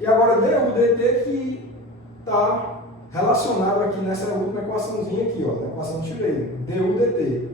E agora du dt que está relacionado aqui nessa última equaçãozinha aqui, ó, a equação de Schrödinger, du dt.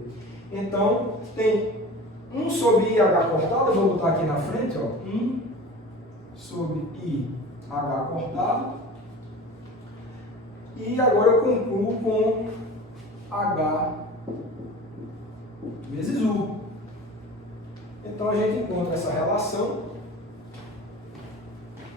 Então, tem 1 sobre IH cortado, eu vou botar aqui na frente, ó, 1 sobre IH cortado. E agora eu concluo com H vezes U. Então a gente encontra essa relação.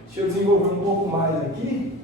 Deixa eu desenvolver um pouco mais aqui,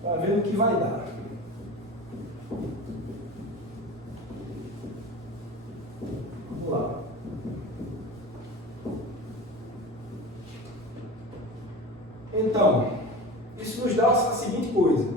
para ver o que vai dar. Vamos lá. Então, isso nos dá a seguinte coisa,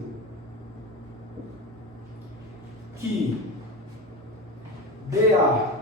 que dA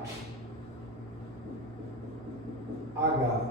H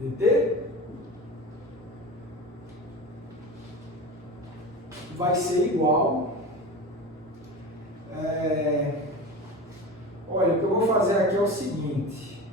dt vai ser igual, olha, o que eu vou fazer aqui é o seguinte,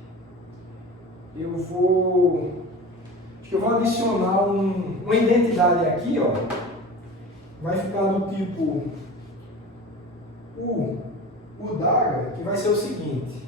acho que eu vou adicionar uma identidade aqui, ó, vai ficar do tipo o daga, que vai ser o seguinte,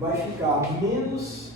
vai ficar menos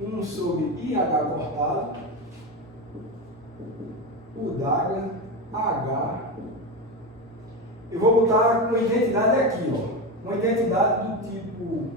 1 sobre IH cortado, o daga H. Eu vou botar uma identidade aqui, ó, uma identidade do tipo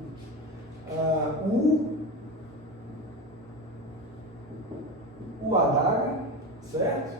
o adaga, certo?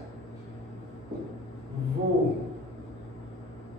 Vou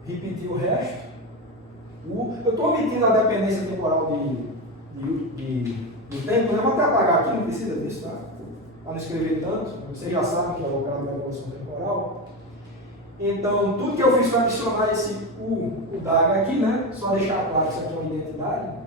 repetir o resto. Eu estou omitindo a dependência temporal do tempo, né? Vou até apagar aqui, não precisa disso, tá? Para não escrever tanto, vocês já sabem que é o operador da evolução temporal. Então, tudo que eu fiz para adicionar esse o daga aqui, né? Só deixar claro que isso aqui é uma identidade.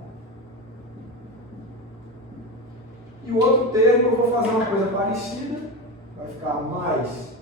E o outro termo eu vou fazer uma coisa parecida, vai ficar mais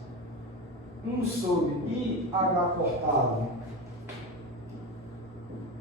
1 sobre IH cortado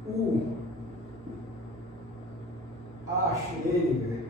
U A Schrödinger.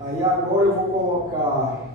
Aí agora eu vou colocar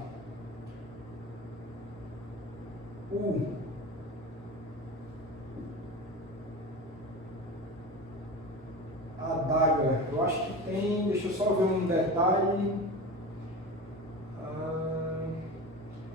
a adaga. Eu acho que tem, deixa eu só ver um detalhe.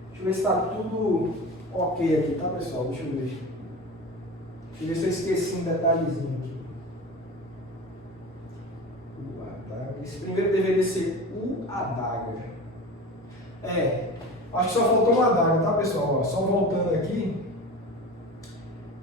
Deixa eu ver se está tudo ok aqui, tá, pessoal? Deixa eu ver. Deixa eu ver se eu esqueci um detalhezinho aqui. Esse primeiro deveria ser o adaga. Acho que só faltou uma adaga, tá, pessoal? Ó, só voltando aqui.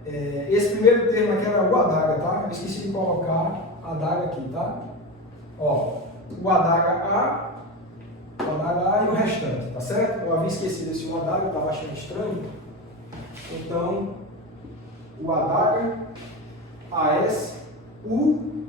Esse primeiro termo aqui era o adaga, tá? Eu esqueci de colocar a adaga aqui, tá? Ó, o adaga A e o restante, tá certo? Eu havia esquecido esse o adaga, eu estava achando estranho. Então, o adaga, AS, U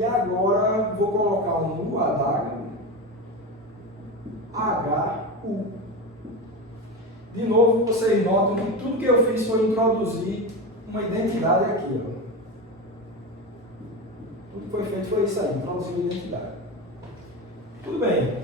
E agora vou colocar um U adaga HU. De novo, vocês notam que tudo que eu fiz foi introduzir uma identidade aqui. Ó. Tudo que foi feito foi isso aí, introduzir uma identidade. Tudo bem.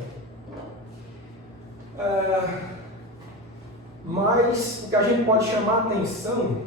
Mas o que a gente pode chamar atenção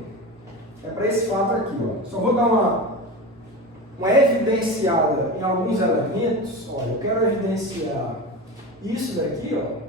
é para esse fato aqui. Ó. Só vou dar uma evidenciada em alguns elementos. Olha, eu quero evidenciar isso daqui, ó,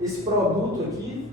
esse produto aqui,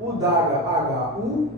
o adaga HU.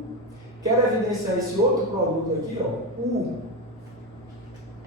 Quero evidenciar esse outro produto aqui, ó,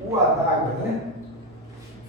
o adaga, né?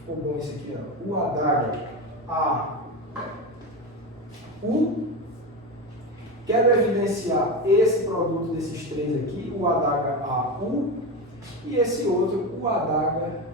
Ficou bom esse aqui, ó, o adaga HU. Quero evidenciar esse produto desses três aqui, o adaga HU, e esse outro, o adaga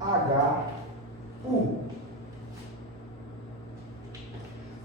HU.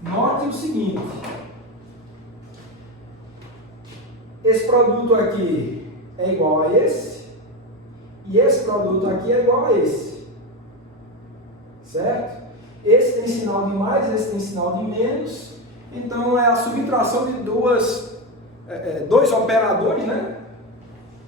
Note o seguinte, esse produto aqui é igual a esse, e esse produto aqui é igual a esse, certo? Esse tem sinal de mais, esse tem sinal de menos, então é a subtração de dois operadores, né?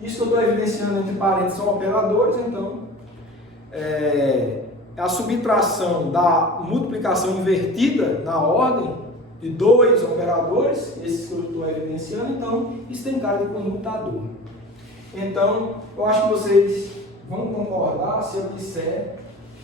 Isso que eu estou evidenciando entre parênteses são operadores, então é a subtração da multiplicação invertida na ordem de dois operadores, esses que eu estou evidenciando, então isso tem cara de comutador. Então, eu acho que vocês vão concordar se eu disser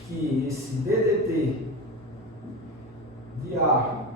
que esse DDT de A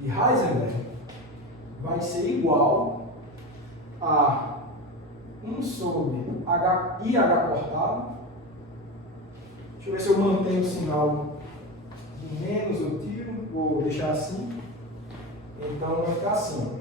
de Heisenberg vai ser igual a 1 sobre IH cortado. Deixa eu ver se eu mantenho o sinal de menos, eu tiro, vou deixar assim. Então vai ficar assim.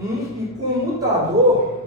E comutador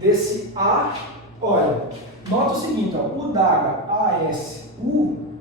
desse A, olha, nota o seguinte, ó, o adaga ASU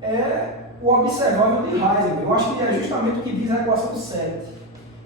é o observável de Heisenberg. Eu acho que é justamente o que diz a equação 7.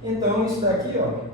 Então isso daqui, ó,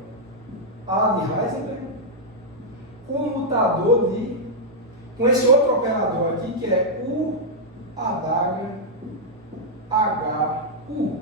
A de Heisenberg, comutador com esse outro operador aqui, que é o adaga HU.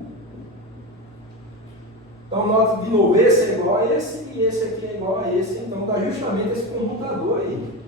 Então, note de novo, esse é igual a esse e esse aqui é igual a esse. Então, dá justamente esse comutador aí.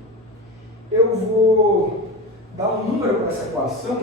Eu vou dar um número para essa equação,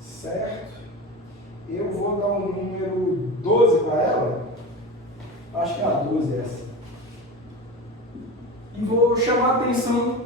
certo? Eu vou dar um número 12 para ela. Acho que é a 12 essa. E vou chamar a atenção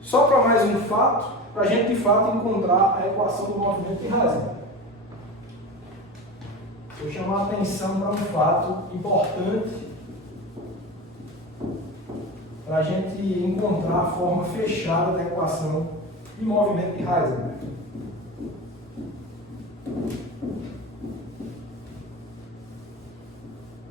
só para mais um fato, para a gente de fato encontrar a equação do movimento de Heisenberg. Vou chamar a atenção para um fato importante para a gente encontrar a forma fechada da equação de movimento de Heisenberg.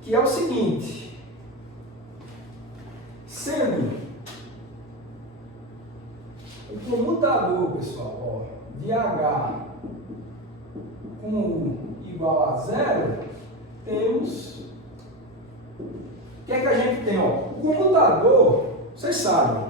Que é o seguinte, sendo o comutador, pessoal, ó, de H com U igual a 0, temos... O que é que a gente tem? Ó? O comutador, vocês sabem,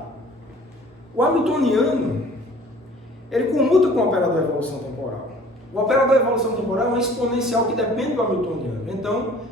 o hamiltoniano, ele comuta com o operador de evolução temporal. O operador de evolução temporal é uma exponencial que depende do hamiltoniano. Então,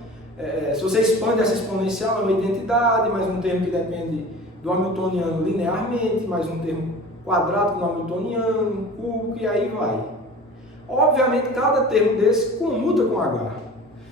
se você expande essa exponencial, é uma identidade, mais um termo que depende do hamiltoniano linearmente, mais um termo quadrático do hamiltoniano, cúbico, e aí vai. Obviamente, cada termo desse comuta com H.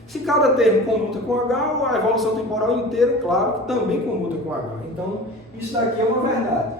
Se cada termo comuta com H, a evolução temporal inteira, claro, também comuta com H. Então, isso daqui é uma verdade.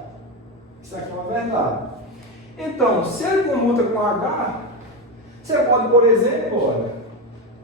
Isso aqui é uma verdade. Então, se ele comuta com H, você pode, por exemplo, olha,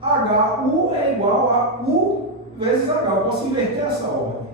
HU é igual a U vezes H. Eu posso inverter essa ordem.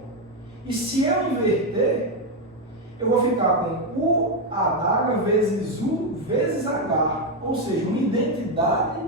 E se eu inverter, eu vou ficar com U adaga vezes U vezes H. Ou seja, uma identidade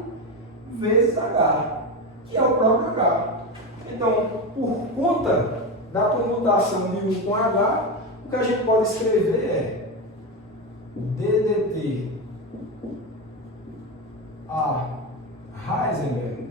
vezes H, que é o próprio H. Então, por conta da comutação de U com H, o que a gente pode escrever é DDT a Heisenberg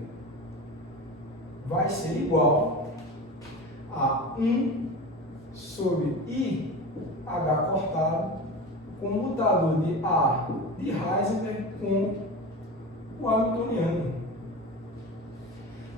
vai ser igual a 1 sobre I H cortado com o mutador de A de Heisenberg com o Hamiltoniano.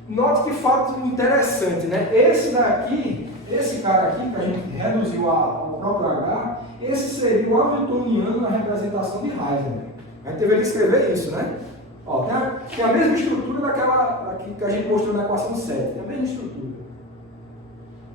Note que fato interessante, né? Esse daqui, esse cara aqui, que a gente reduziu ao próprio H, esse seria o Hamiltoniano na representação de Heisenberg. A gente deveria escrever isso, né? Ó, tem a mesma estrutura daquela aqui que a gente mostrou na equação 7, tem a mesma estrutura.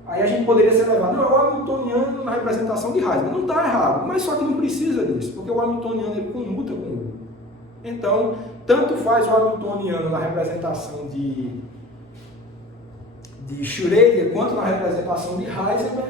Aí a gente poderia ser levado, não, é o Hamiltoniano na representação de Heisenberg. Não está errado, mas só que não precisa disso, porque o Hamiltoniano ele comuta com o U. Então, tanto faz o Hamiltoniano na representação de Schrödinger quanto na representação de Heisenberg,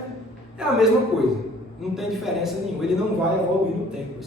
é a mesma coisa. Não tem diferença nenhuma, ele não vai evoluir no tempo.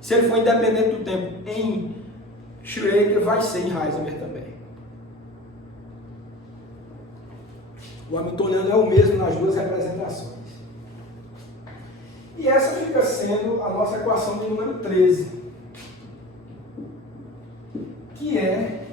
Se ele for independente do tempo em Schrödinger, vai ser em Heisenberg também. O Hamiltoniano é o mesmo nas duas representações. E essa fica sendo a nossa equação de número 13, que é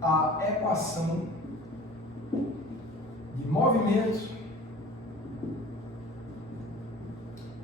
a equação de movimento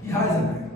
de Heisenberg.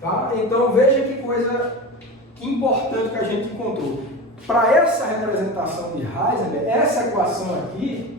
Tá? Então veja que coisa que importante que a gente encontrou. Para essa representação de Heisenberg, essa equação aqui,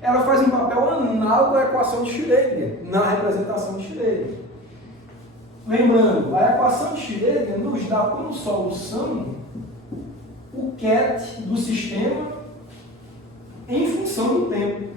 ela faz um papel análogo à equação de Schrödinger, na representação de Schrödinger. Lembrando, a equação de Schrödinger nos dá como solução o ket do sistema em função do tempo.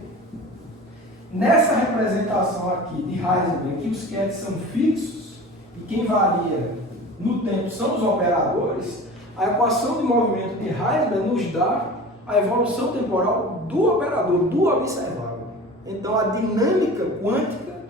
Nessa representação aqui de Heisenberg, que os kets são fixos e quem varia no tempo são os operadores, a equação de movimento de Heisenberg nos dá a evolução temporal do operador, do observável. Então, a dinâmica quântica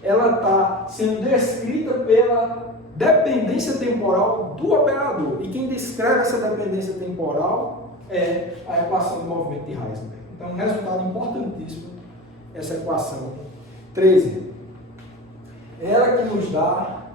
ela está sendo descrita pela dependência temporal do operador. E quem descreve essa dependência temporal é a equação de movimento de Heisenberg. Então, um resultado importantíssimo, essa equação 13. Ela que nos dá,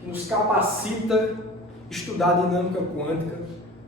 que nos capacita estudar a dinâmica quântica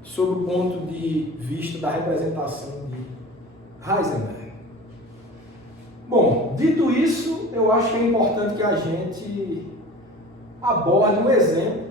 sob o ponto de vista da representação de Heisenberg. Bom, dito isso, eu acho que é importante que a gente aborde um exemplo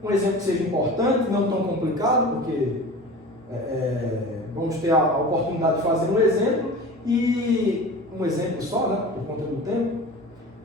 que seja importante, não tão complicado, porque vamos ter a oportunidade de fazer um exemplo, e um exemplo só, né, por conta do tempo,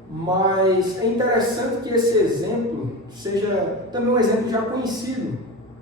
mas é interessante que esse exemplo seja também um exemplo já conhecido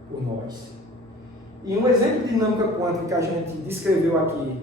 por nós. E um exemplo de dinâmica quântica que a gente descreveu aqui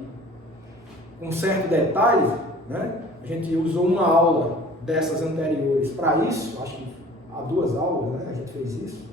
com certo detalhe, né? A gente usou uma aula dessas anteriores para isso, acho que há 2 aulas, né? A gente fez isso,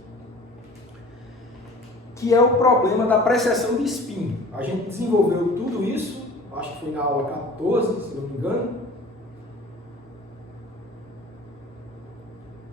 que é o problema da precessão de spin. A gente desenvolveu tudo isso, acho que foi na aula 14, se não me engano,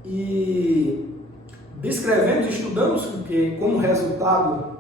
e descrevemos, estudamos que como resultado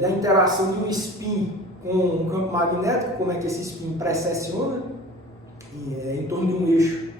da interação de um spin com um campo magnético, como é que esse spin precessiona em torno de um eixo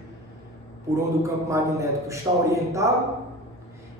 por onde o campo magnético está orientado,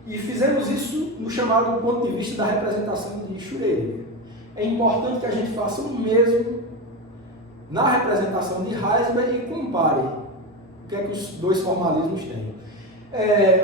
e fizemos isso no chamado ponto de vista da representação de Schrödinger. É importante que a gente faça o mesmo na representação de Heisenberg e compare o que é que os dois formalismos têm.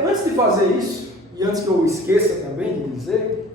Antes de fazer isso, e antes que eu esqueça também de dizer,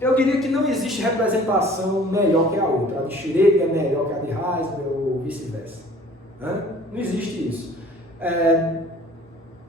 eu diria que não existe representação melhor que a outra. A de Schrödinger é melhor que a de Heisenberg ou vice-versa. Não existe isso.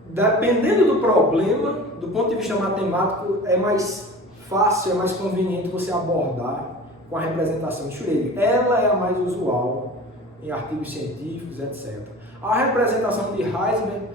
Dependendo do problema, do ponto de vista matemático, é mais fácil, é mais conveniente você abordar com a representação de Schrödinger. Ela é a mais usual em artigos científicos, etc. A representação de Heisenberg,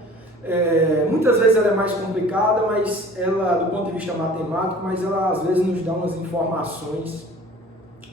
muitas vezes ela é mais complicada, mas ela, do ponto de vista matemático, mas ela às vezes nos dá umas informações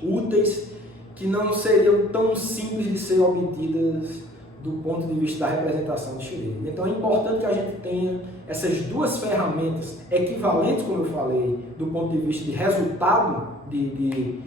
úteis que não seriam tão simples de ser obtidas do ponto de vista da representação de Schrödinger. Então é importante que a gente tenha essas duas ferramentas equivalentes, como eu falei, do ponto de vista de resultado, de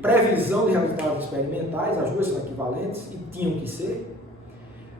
previsão de resultados experimentais. As duas são equivalentes e tinham que ser.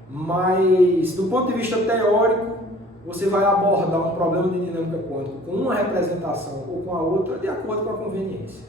Mas, do ponto de vista teórico, você vai abordar um problema de dinâmica quântica com uma representação ou com a outra de acordo com a conveniência.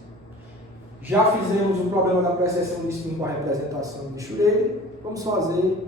Já fizemos o problema da precessão de spin com a representação de Schrödinger. Vamos fazer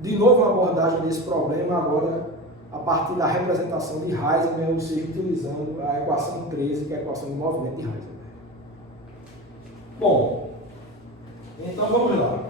de novo uma abordagem desse problema agora a partir da representação de Heisenberg, ou seja, utilizando a equação 13, que é a equação de movimento de Heisenberg. Bom, então vamos lá.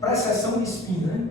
Precessão de spin, né?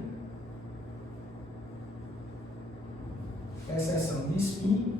Precessão de spin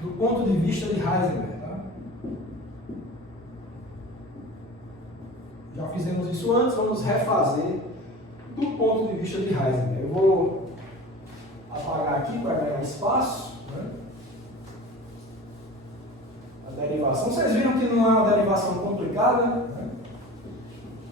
do ponto de vista de Heisenberg, tá? Já fizemos isso antes, vamos refazer do ponto de vista de Heisenberg. Eu vou apagar aqui para ganhar espaço, né? A derivação, vocês viram que não é uma derivação complicada, né?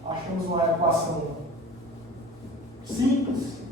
Achamos uma equação simples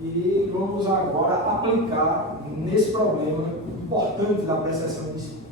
e vamos agora aplicar nesse problema importante da precessão de spin.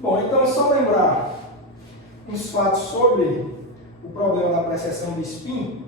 Bom, então é só lembrar uns fatos sobre o problema da precessão de spin.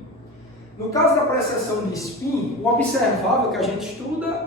No caso da precessão de spin, o observável que a gente estuda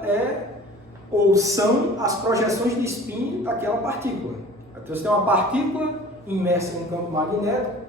são as projeções de spin daquela partícula. Então você tem uma partícula imersa em um campo magnético,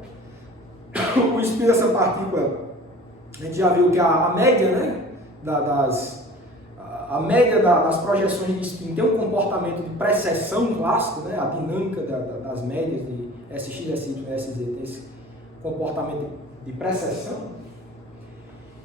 o spin dessa partícula, a gente já viu que a média, né, a média das projeções de spin tem um comportamento de precessão clássico, né, a dinâmica das médias de SX, SY e SZ tem esse comportamento de precessão.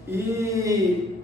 E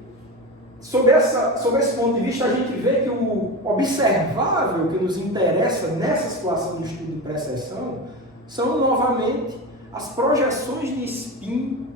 sob esse ponto de vista, a gente vê que o observável que nos interessa nessa situação do estudo de precessão são novamente as projeções de spin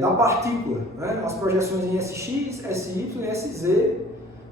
da partícula, né? As projeções em SX, SY e SZ.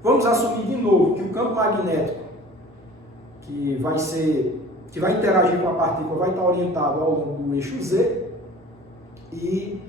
Vamos assumir de novo que o campo magnético que vai interagir com a partícula vai estar orientado ao longo do eixo Z, e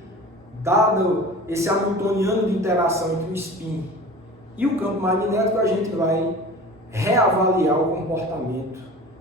dado esse hamiltoniano de interação entre o spin e o campo magnético, a gente vai reavaliar o comportamento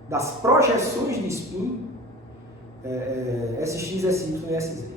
das projeções de spin SX, SY e SZ.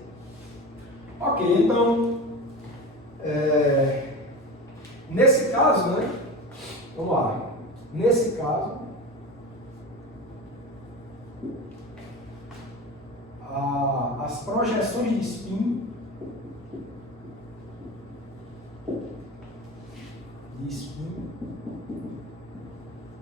Ok, então, nesse caso, né, vamos lá, nesse caso, as projeções de spin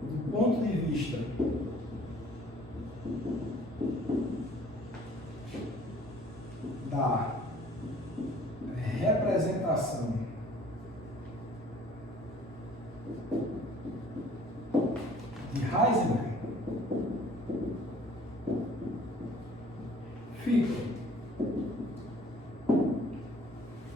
do ponto de vista da representação de Heisenberg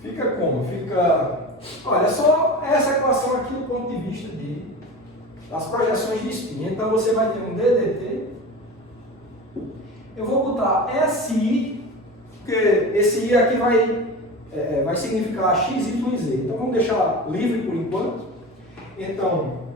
fica como? Olha, só essa equação aqui do ponto de vista das projeções de spin. Então você vai ter um DDT. Eu vou botar SI, porque esse I aqui vai significar X, Y e Z. Então vamos deixar livre por enquanto. Então,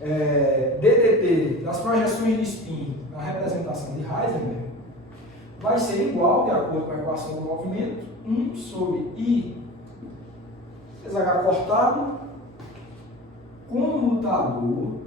DDT das projeções de spin na representação de Heisenberg vai ser igual, de acordo com a equação do movimento, 1 sobre I h cortado comutador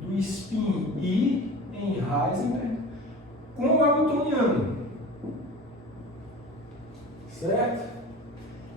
do spin I em Heisenberg com o hamiltoniano. Certo?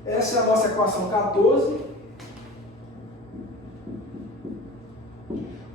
Essa é a nossa equação 14,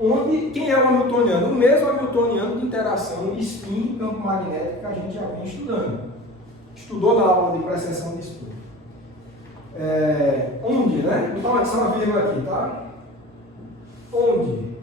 onde quem é o hamiltoniano? O mesmo hamiltoniano de interação spin campo magnético que a gente já vem estudando. Estudou na aula de precessão de spin. Onde, né? Então, adição a vírgula aqui, tá? Onde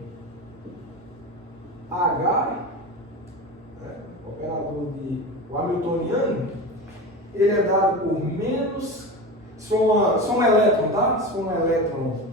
H, operador o hamiltoniano, ele é dado por menos, se for um elétron, tá? Se for um elétron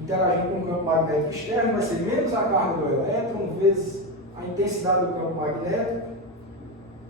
interagindo com o campo magnético externo, vai ser menos a carga do elétron, vezes a intensidade do campo magnético,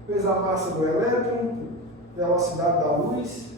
vezes a massa do elétron, velocidade da luz,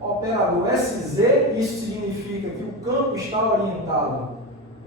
operador SZ, isso significa que o campo está orientado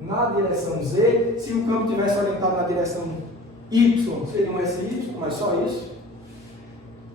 na direção Z. Se o campo tivesse orientado na direção Y, seria um SY, mas só isso.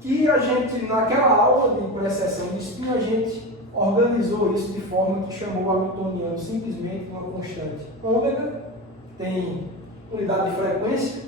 E a gente, naquela aula de precessão de spin, a gente organizou isso de forma que chamou o hamiltoniano simplesmente uma constante ômega, tem unidade de frequência,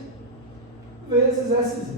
vezes SZ.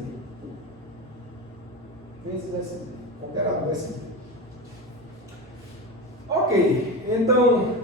Vezes SZ. Operador SZ. Ok, então,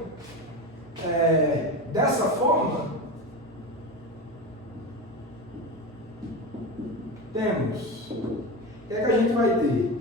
dessa forma, temos, o que é que a gente vai ter?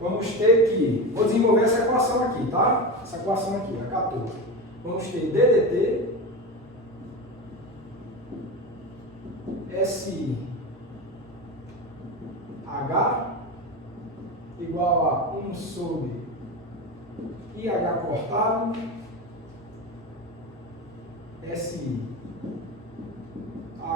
Vamos ter que, vou desenvolver essa equação aqui, tá? Essa equação aqui, a 14. Vamos ter ddt SIH igual a 1 sobre IH cortado SIH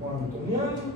com hamiltoniano.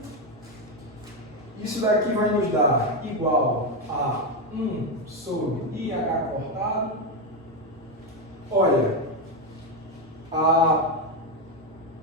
Isso daqui vai nos dar igual a 1 sobre IH cortado. Olha,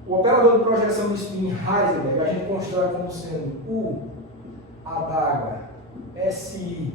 o operador de projeção de spin Heisenberg a gente constrói como sendo U adaga SI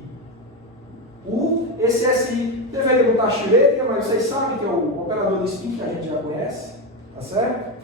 U. Esse SI deveria botar Schrödinger, mas vocês sabem que é o operador de spin que a gente já conhece, tá certo?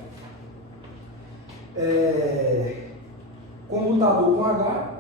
Comutador com H,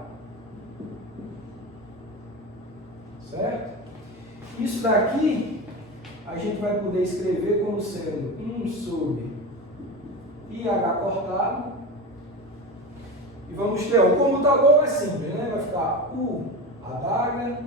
certo? Isso daqui a gente vai poder escrever como sendo 1 sobre IH cortado. E vamos ter, o comutador é simples, né? Vai ficar U adaga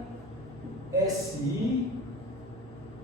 SI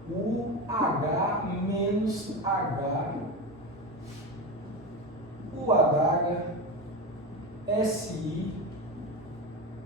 U H menos H U adaga SI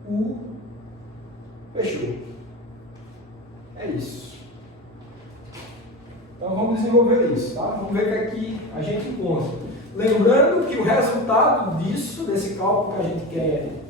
U. Fechou. É isso. Então vamos desenvolver isso, tá? Vamos ver o que aqui a gente encontra. Lembrando que o resultado disso, desse cálculo que a gente quer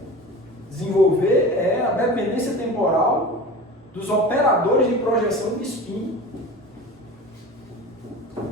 desenvolver, é a dependência temporal dos operadores de projeção de spin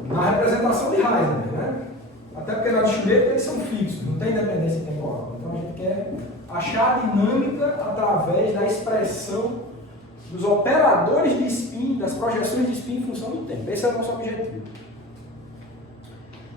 na representação de Heisenberg, né? Até porque na de Schrödinger eles são fixos, não tem dependência temporal. Então a gente quer achar a dinâmica através da expressão dos operadores de spin, das projeções de spin em função do tempo. Esse é o nosso objetivo.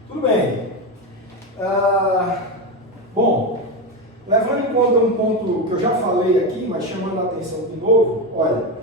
Tudo bem. Bom, levando em conta um ponto que eu já falei aqui, mas chamando a atenção de novo, olha,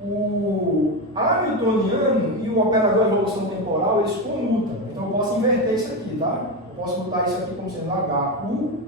o hamiltoniano e o operador de evolução temporal, eles comutam. Então eu posso inverter isso aqui, tá? Eu posso botar isso aqui como sendo HU.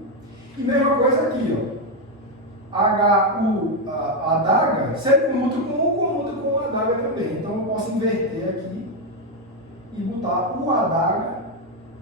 E mesma coisa aqui, ó. HU, a adaga, sempre comuta com U, comuta com a adaga também. Então eu posso inverter aqui e botar o adaga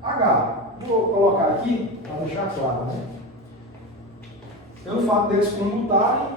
H. Vou colocar aqui para deixar claro, né? Pelo fato deles comutarem,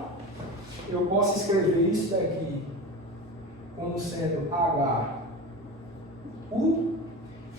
eu posso escrever isso daqui como sendo HU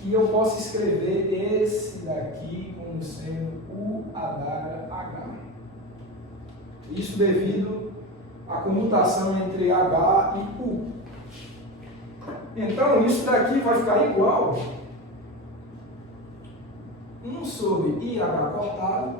e eu posso escrever esse daqui como sendo U adaga H. Isso devido à comutação entre H e U. Então, isso daqui vai ficar igual 1 sobre IH cortado.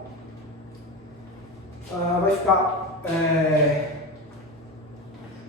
Vai ficar...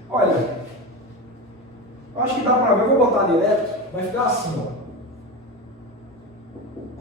olha, eu acho que dá para ver, eu vou botar direto, vai ficar assim, ó.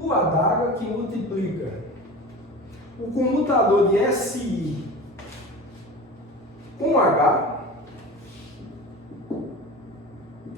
O adaga que multiplica o comutador de SI com H.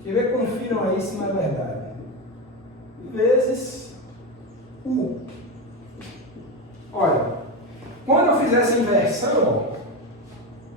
Quer ver? Confiram aí se não é verdade. Vezes U. Olha, quando eu fizer essa inversão, ó,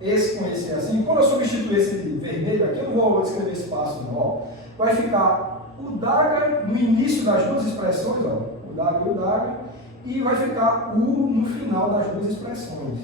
esse com esse assim, quando eu substituir esse vermelho aqui, eu não vou escrever esse passo não, ó, vai ficar o daga no início das duas expressões, ó, o daga e o daga, e vai ficar U no final das duas expressões.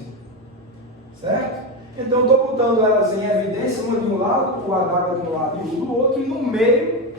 Certo? Então, estou botando elas em evidência, uma de um lado, o adaga de um lado e o do outro, e no meio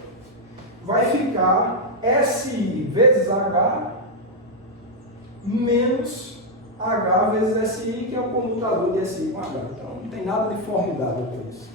vai ficar SI vezes H menos H vezes SI, que é o comutador de SI com H. Então, não tem nada de formidável com isso.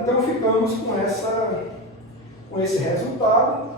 Então ficamos com esse resultado,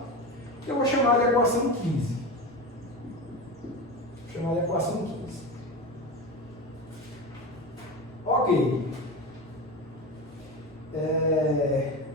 que eu vou chamar de equação 15. Vou chamar de equação 15. Ok.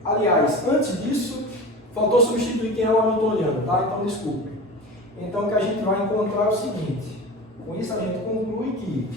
Aliás, antes disso, faltou substituir quem é o hamiltoniano, tá? Então, desculpe. Então, o que a gente vai encontrar é o seguinte. Com isso, a gente conclui que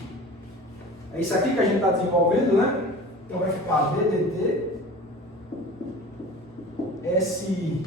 é isso aqui que a gente está desenvolvendo, né? Então, vai ficar ddt SIH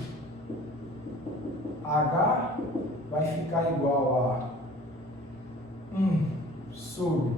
vai ficar igual a 1 sobre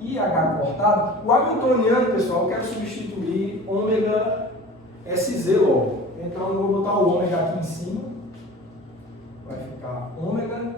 IH cortado. O hamiltoniano, pessoal, eu quero substituir ômega SZ logo. Então, eu vou botar o ômega aqui em cima. Vai ficar ômega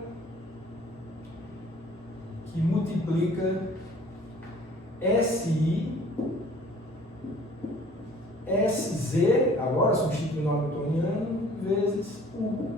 que multiplica SI SZ, agora substituindo o hamiltoniano, vezes U.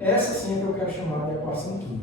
Essa sim é que eu quero chamar de equação 15.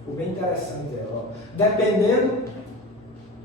Ficou bem interessante ela. Dependendo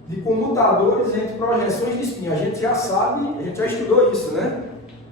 de comutadores entre projeções de spin. A gente já sabe, a gente já estudou isso, né?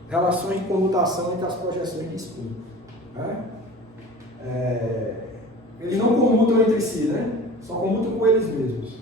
Relações de comutação entre as projeções de spin. Né? Eles não comutam entre si, né? Só comutam com eles mesmos.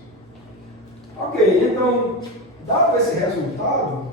Ok, então, dado esse resultado,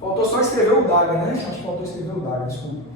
faltou só escrever o DAGA, né? Acho que faltou escrever o DAGA, desculpa.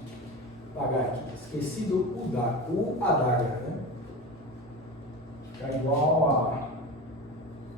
Apagar aqui. Esqueci do DAGA, o ADAGA, né? Fica igual a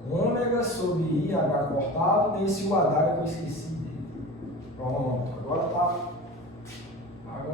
ômega sobre IH cortado, nesse UADAGA que eu esqueci dele. Pronto, agora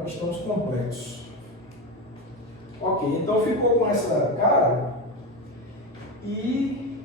estamos completos. Ok, então ficou com essa cara. E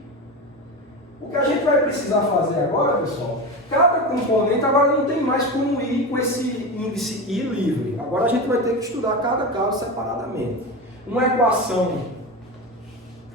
o que a gente vai precisar fazer agora, pessoal, cada componente agora não tem mais como ir com esse índice I livre. Agora a gente vai ter que estudar cada caso separadamente. Uma equação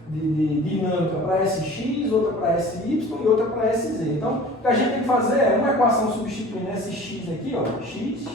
de dinâmica para SX, outra para SY e outra para SZ. Então, o que a gente tem que fazer é uma equação substituindo SX aqui, ó, X,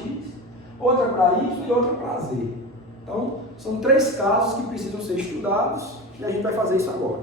outra para Y e outra para Z. Então, são 3 casos que precisam ser estudados e a gente vai fazer isso agora.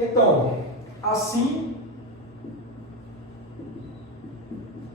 Então, assim,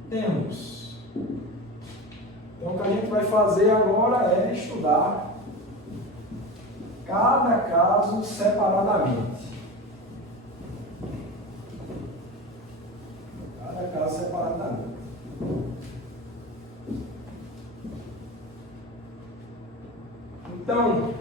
temos. Então, o que a gente vai fazer agora é estudar cada caso separadamente. Cada caso separadamente. Então,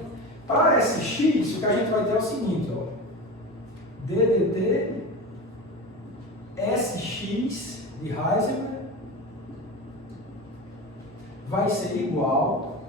para SX, o que a gente vai ter é o seguinte, ó. DDT SX de Heisenberg vai ser igual.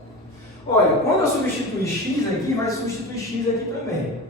Olha, quando eu substituir X aqui, vai substituir X aqui também.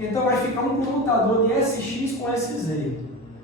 Então vai ficar um comutador de SX com SZ.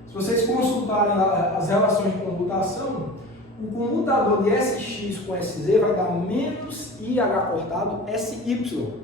Se vocês consultarem as relações de comutação, o comutador de SX com SZ vai dar menos IH cortado SY.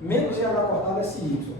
Menos IH cortado SY.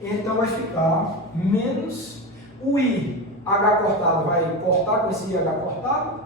Então vai ficar menos o IH cortado vai cortar com esse IH cortado.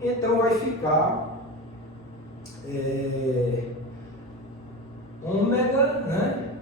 Então vai ficar ômega, né?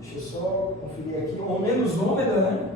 Deixa eu só conferir aqui. Menos ômega, né?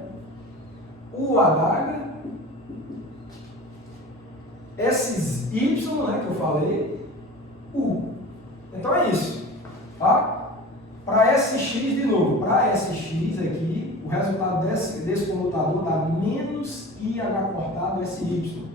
UH SY, né, que eu falei, U. Então é isso, tá? Para SX, de novo, para SX aqui, o resultado desse comutador dá menos IH cortado SY.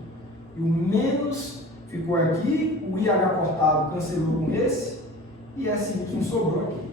E o menos ficou aqui, o IH cortado cancelou com esse, e SY sobrou aqui.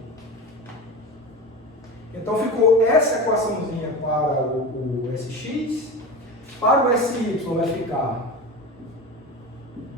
Então ficou essa equaçãozinha para o SX. Para o SY vai ficar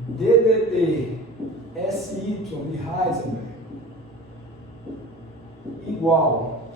DDT SY de Heisenberg igual.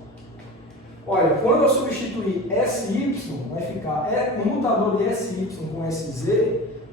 Olha, quando eu substituir SY, vai ficar comutador de SY com SZ,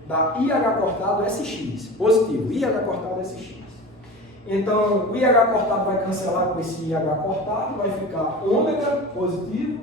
dá IH cortado SX, positivo, IH cortado SX. Então, o IH cortado vai cancelar com esse IH cortado, vai ficar ômega positivo,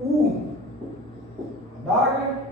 U adaga,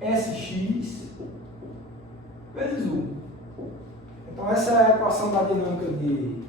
SX vezes U. Então, essa é a equação da dinâmica de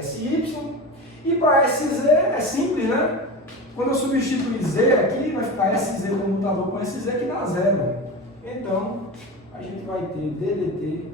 SY. E para SZ é simples, né? Quando eu substituir Z aqui, vai ficar SZ comutador com SZ que dá zero. Então, a gente vai ter DDT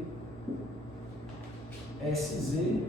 SZ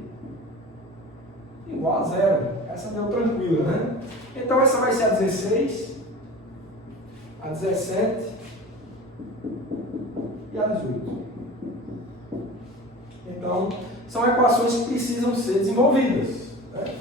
igual a zero. Essa deu tranquila, né? Então, essa vai ser a 16, a 17 e a 18. Então, são equações que precisam ser desenvolvidas. Né?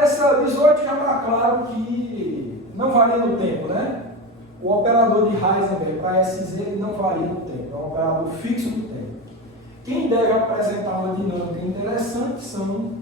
Essa 18 já está claro que não varia no tempo, né? O operador de Heisenberg para SZ ele não varia no tempo, é um operador fixo no tempo. Quem deve apresentar uma dinâmica interessante são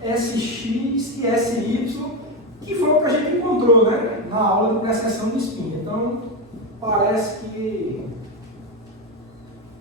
SX e SY, que foi o que a gente encontrou, né? Na aula de precessão de spin. Então, parece que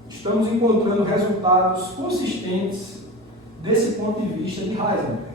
estamos encontrando resultados consistentes desse ponto de vista de Heisenberg.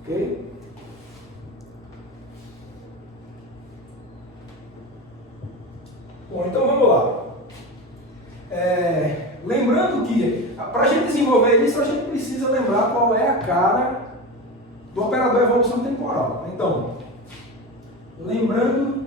Ok? Bom, então vamos lá. Lembrando que, para a gente desenvolver isso, a gente precisa lembrar qual é a cara do operador evolução temporal. Então, lembrando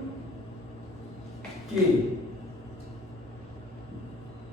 que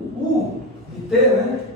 U de T, né?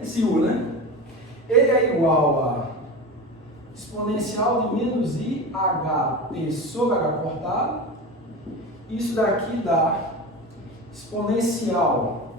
Esse U, né? Ele é igual a exponencial de menos IHT sobre H cortado. Isso daqui dá exponencial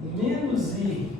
menos I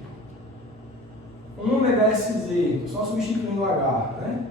ômega SZ, só substituindo o H, né?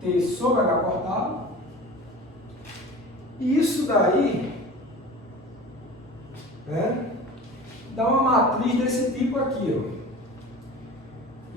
T sobre H cortado. E isso daí, né, dá uma matriz desse tipo aqui, ó.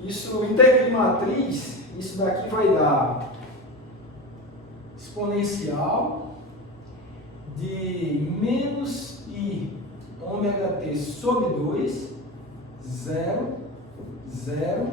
Isso, em termos de matriz, isso daqui vai dar exponencial de menos I ômega T sobre 2, 0, 0,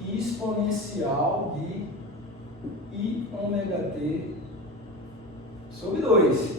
e exponencial de I ômega T sobre 2.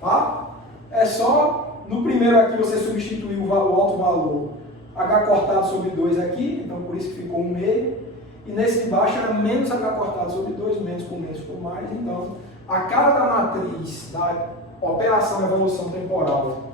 Tá? É só, no primeiro aqui você substituir o alto valor H cortado sobre 2 aqui, então por isso que ficou 1 meio. E nesse de baixo era menos H cortado sobre 2, menos por mais. Então, a cara da matriz da operação evolução temporal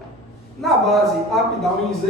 na base up, down em Z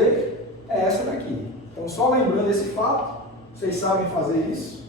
é essa daqui. Então, só lembrando esse fato, vocês sabem fazer isso.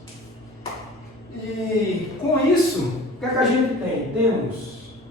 E com isso, o que é que a gente tem? Temos,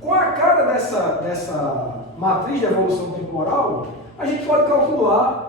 com a cara dessa matriz de evolução temporal, a gente pode calcular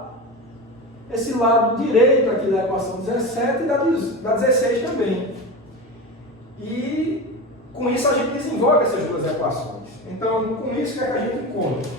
esse lado direito aqui da equação 17 e da 16 também. E com isso a gente desenvolve essas duas equações. Então, com isso, o que é que a gente encontra?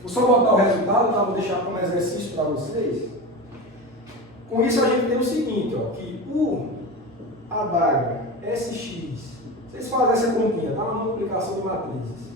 Vou só botar o resultado, tá? Vou deixar como exercício para vocês. Com isso a gente tem o seguinte, ó, que o adaga SX, vocês fazem essa continha, tá? Uma multiplicação de matrizes.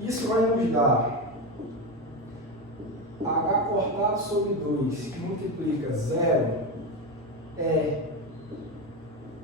Isso vai nos dar H cortado sobre 2, que multiplica 0, é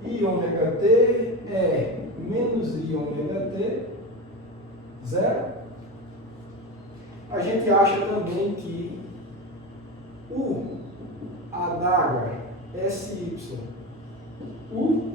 I ômega T, é menos I ômega T, 0. A gente acha também que o adaga SY, U,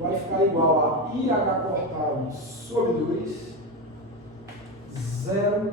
vai ficar igual a IH cortado sobre 2, 0,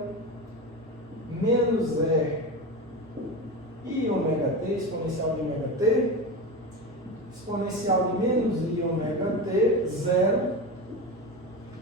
menos I ômega T, exponencial de ômega T, exponencial de menos I ômega T, 0.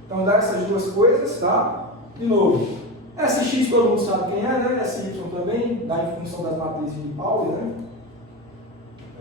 Então dá essas duas coisas, tá? De novo, SX todo mundo sabe quem é, né? SY também, dá em função das matrizes de Pauli, né?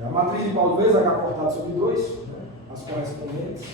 A matriz de Pauli vezes H cortado sobre 2, né? As correspondentes.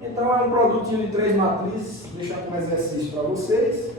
Então é um produtinho de 3 matrizes, vou deixar como exercício para vocês.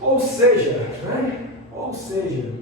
Ou seja, né? Ou seja,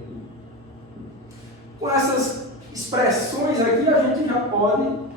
com essas expressões aqui a gente já pode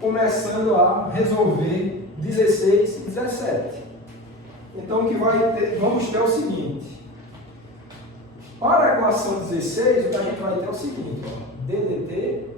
começando a resolver 16 e 17. Então o que vamos ter é o seguinte. Para a equação 16, o que a gente vai ter é o seguinte, ó, DDT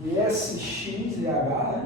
de SX e H, né?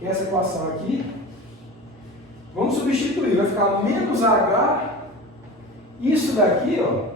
que é essa equação aqui. Vamos substituir, vai ficar menos H, isso daqui, ó,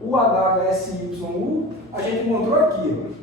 o HSYU, a gente encontrou aqui, ó.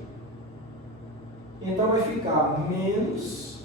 Então vai ficar menos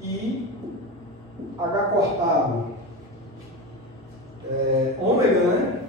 I, H cortado, ômega, né?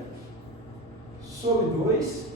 Sobre 2,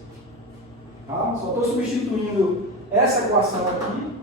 tá? Só estou substituindo essa equação aqui,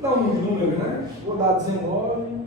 dá um número, né? Vou dar 19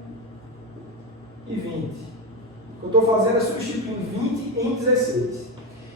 e 20. O que eu estou fazendo é substituindo 20 em 16.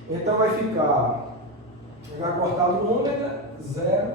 Então vai ficar H cortado ômega, 0,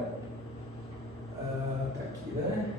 tá aqui, né?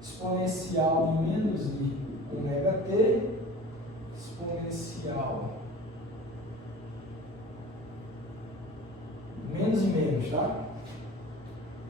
Exponencial de menos I, ômega t, exponencial menos e menos, tá?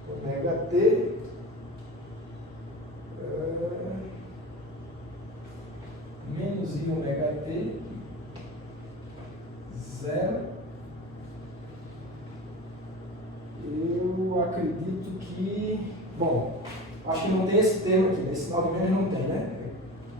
Ômega t menos I ômega t 0. Eu acredito que, bom, acho que não tem esse termo aqui, esse 9 menos não tem, né?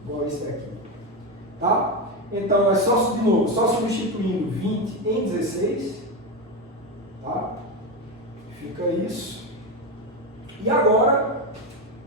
Igual esse daqui, tá? Então é só, de novo, só substituindo 20 em 16, tá? Fica isso. E agora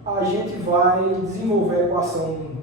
a gente vai desenvolver a equação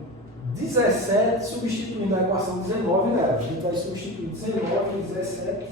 17 substituindo a equação 19 nela. A gente vai substituir 19 em 17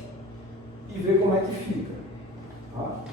e ver como é que fica. Tá?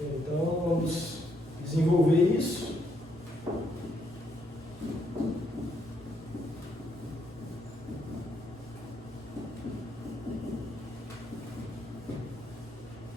Então vamos desenvolver isso.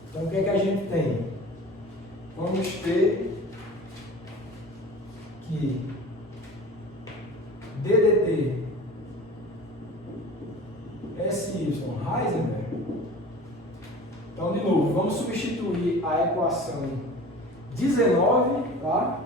Então o que é que a gente tem? Vamos ter que DDT SY Heisenberg. Então, de novo, vamos substituir a equação 19, tá?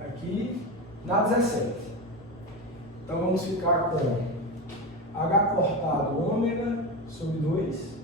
Aqui na 17. Então, vamos ficar com H cortado ômega sobre 2,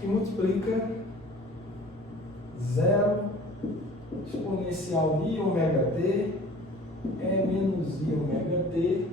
que multiplica 0 exponencial de ômega t é menos I ômega t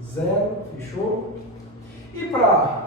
0, fechou? E para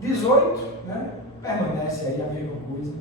18, né, permanece aí a mesma coisa,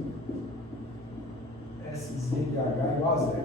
SZ de H igual a 0.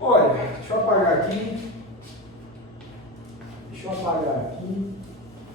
Olha, deixa eu apagar aqui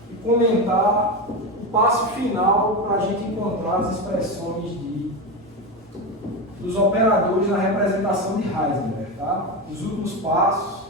e comentar o passo final para a gente encontrar as expressões dos operadores na representação de Heisenberg, tá? Os últimos passos.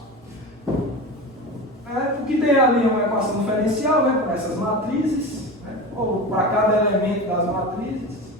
O que tem ali é uma equação diferencial, né, para essas matrizes, né, ou para cada elemento das matrizes.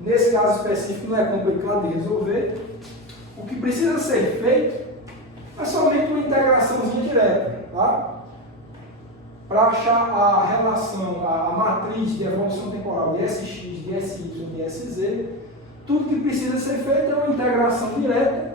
Nesse caso específico não é complicado de resolver. O que precisa ser feito é somente uma integraçãozinha direta, tá? Para achar a relação, a matriz de evolução temporal de Sx, de Sy, de Sz, tudo que precisa ser feito é uma integração direta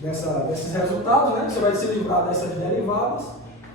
desses resultados, né? Você vai se livrar dessas derivadas,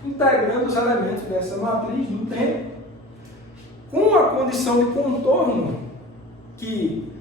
integrando os elementos dessa matriz no tempo, com a condição de contorno que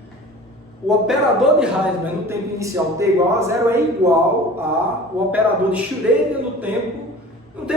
o operador de Heisenberg no tempo inicial t igual a 0 é igual ao operador de Schrödinger no tempo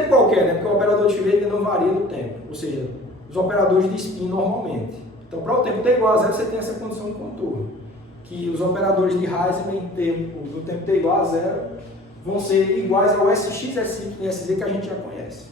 qualquer, né? Porque o operador de Schrödinger não varia no tempo, ou seja, os operadores de spin normalmente. Então, para o tempo t igual a 0, você tem essa condição de contorno, que os operadores de Heisenberg no tempo t igual a 0 vão ser iguais ao Sx, Sy e Sz que a gente já conhece.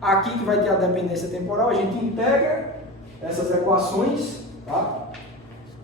Aqui que vai ter a dependência temporal, a gente integra essas equações, tá?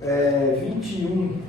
21,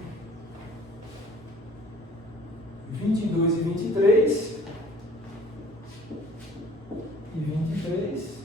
22 e 23 e 23.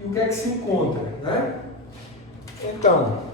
E o que é que se encontra, né? Então,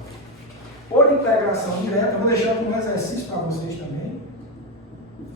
por integração direta, vou deixar como exercício para vocês também,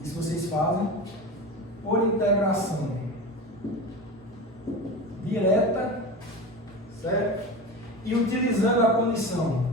isso vocês fazem, por integração direta, certo? E utilizando a condição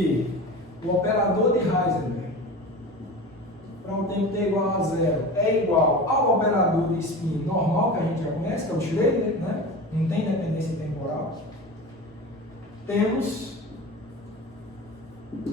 que o operador de Heisenberg para um tempo t igual a zero é igual ao operador de spin normal, que a gente já conhece, que é o Schroeder, né? Não tem dependência temporal. Temos...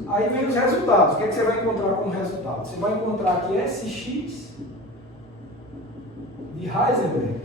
Aí vem os resultados. O que é que você vai encontrar como resultado? Você vai encontrar que Sx de Heisenberg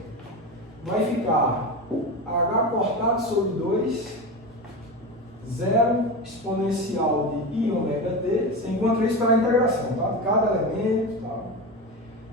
vai ficar h cortado sobre 2, 0 exponencial de i ômega t. Você encontra isso pela integração, tá? De cada elemento, tá?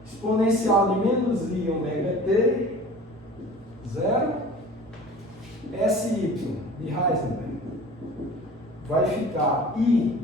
Exponencial de menos i ômega t, 0. Sy de Heisenberg vai ficar i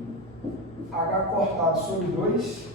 h cortado sobre 2,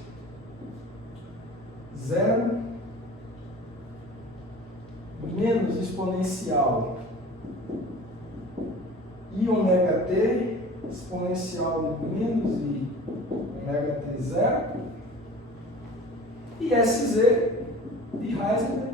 0 menos exponencial i ômega t exponencial de menos i ômega t 0 e Sz de Heisenberg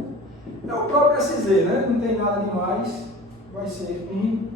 é o próprio Sz, né? Não tem nada demais, vai ser 1,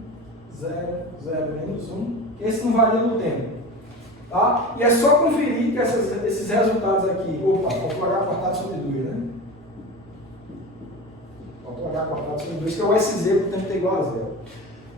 0, 0 menos 1, esse não varia no tempo, tá? E é só conferir que esses resultados aqui, opa, faltou h cortado sobre 2, né? Faltou h cortado sobre 2, que é o Sz por tempo t igual a 0.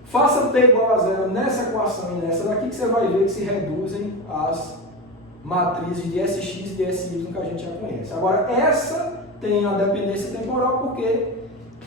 Faça t igual a 0 nessa equação e nessa daqui que você vai ver que se reduzem as matrizes de Sx e de Sy que a gente já conhece. Agora, essa tem a dependência temporal porque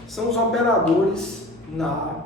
são os operadores na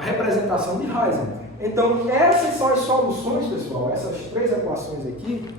representação de Heisenberg. Então, essas são as soluções, pessoal, essas três equações aqui,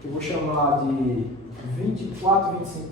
que eu vou chamar de 24, 25,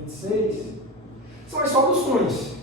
26, são as soluções.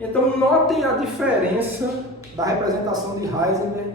Então, notem a diferença da representação de Heisenberg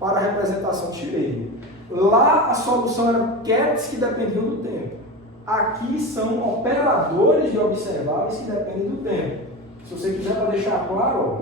para a representação de Schroeder. Lá, a solução era qubits que dependiam do tempo. Aqui são operadores de observáveis que dependem do tempo. Se você quiser para deixar claro, ó,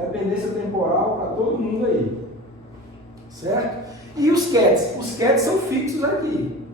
dependência temporal para todo mundo aí. Certo? E os qubits? Os qubits são fixos aqui.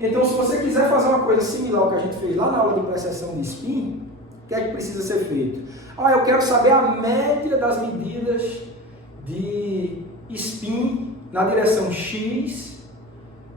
Então, se você quiser fazer uma coisa similar ao que a gente fez lá na aula de precessão de spin, o que é que precisa ser feito? Eu quero saber a média das medidas de spin na direção x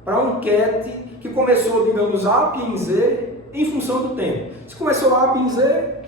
para um qubit que começou, digamos, A em Z em função do tempo. Se começou A em Z,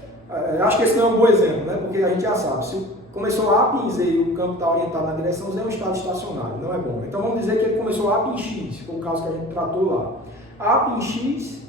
acho que esse não é um bom exemplo, né? Porque a gente já sabe, se começou A em Z e o campo está orientado na direção Z, é um estado estacionário, não é bom. Então vamos dizer que ele começou A em X, foi o caso que a gente tratou lá. A em X,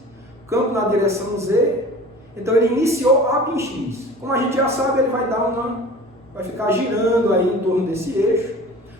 campo na direção Z, então ele iniciou A em X. Como a gente já sabe, ele vai ficar girando aí em torno desse eixo.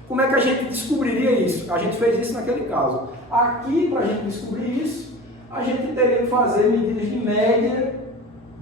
Como é que a gente descobriria isso? A gente fez isso naquele caso. Aqui, para a gente descobrir isso, a gente teria que fazer medidas de média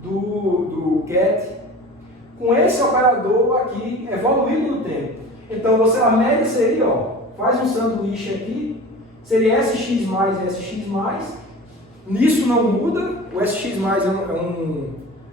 do QET com esse operador aqui evoluído no tempo. Então, a média seria, faz um sanduíche aqui, seria Sx mais e Sx mais. Nisso não muda, o Sx mais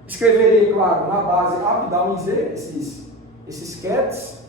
escreveria, claro, na base up, down e z, esses QETs.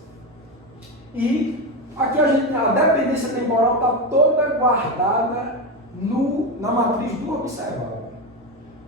E aqui a dependência temporal está toda guardada na matriz do observável.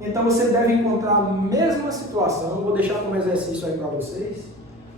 Então você deve encontrar a mesma situação, vou deixar como exercício aí para vocês,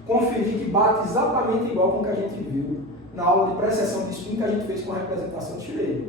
conferir que bate exatamente igual com o que a gente viu na aula de precessão de spin que a gente fez com a representação de Schroeder.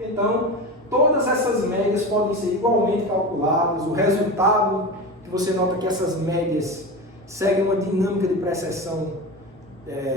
Então, todas essas médias podem ser igualmente calculadas, o resultado, que você nota que essas médias seguem uma dinâmica de precessão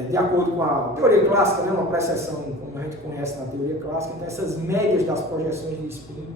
de acordo com a teoria clássica, né? Uma precessão como a gente conhece na teoria clássica. Então essas médias das projeções de spin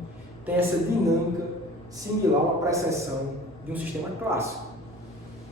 têm essa dinâmica similar a uma precessão de um sistema clássico.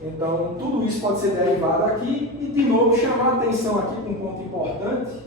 Então tudo isso pode ser derivado aqui e de novo chamar a atenção aqui para um ponto importante,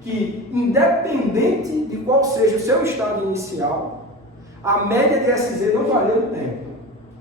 que independente de qual seja o seu estado inicial, a média de Sz não varia no tempo.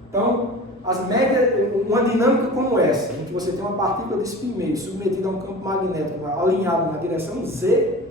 Então, as médias, uma dinâmica como essa, em que você tem uma partícula de spin meio submetida a um campo magnético alinhado na direção Z,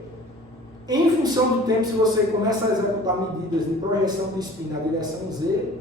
em função do tempo, se você começa a executar medidas de projeção do spin na direção Z,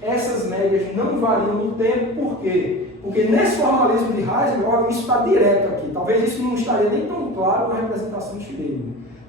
essas médias não variam no tempo. Por quê? Porque nesse formalismo de Heisenberg, isso está direto aqui. Talvez isso não estaria nem tão claro na representação de Schroeder.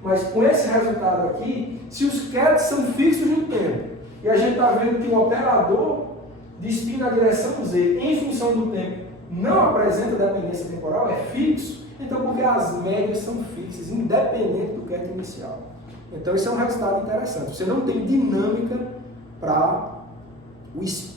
Mas com esse resultado aqui, se os qubits são fixos no tempo, e a gente está vendo que o operador de spin na direção Z em função do tempo não apresenta dependência temporal, é fixo, então porque as médias são fixas, independente do QET inicial. Então isso é um resultado interessante. Você não tem dinâmica para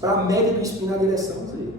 a média do spin na direção Z.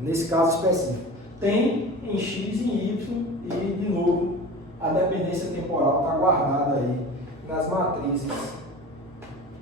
Nesse caso específico. Tem em X e em Y e, de novo, a dependência temporal está guardada aí nas matrizes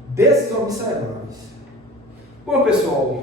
desses observáveis. Bom, pessoal,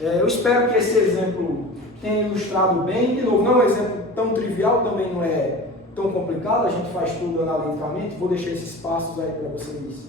eu espero que esse exemplo tenha ilustrado bem. De novo, não é um exemplo tão trivial, também não é tão complicado, a gente faz tudo analiticamente. Vou deixar esses passos aí para vocês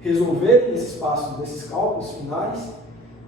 resolverem esses passos desses cálculos finais,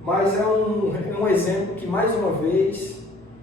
mas é um exemplo que, mais uma vez,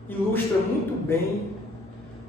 ilustra muito bem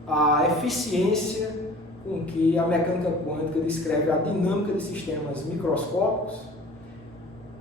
a eficiência com que a mecânica quântica descreve a dinâmica de sistemas microscópicos.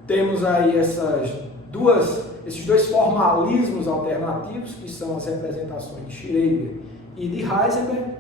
Temos aí esses dois formalismos alternativos, que são as representações de Schrödinger e de Heisenberg.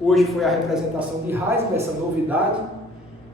Hoje foi a representação de Heisenberg, essa novidade.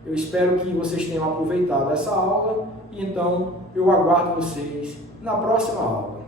Eu espero que vocês tenham aproveitado essa aula, e então eu aguardo vocês na próxima aula.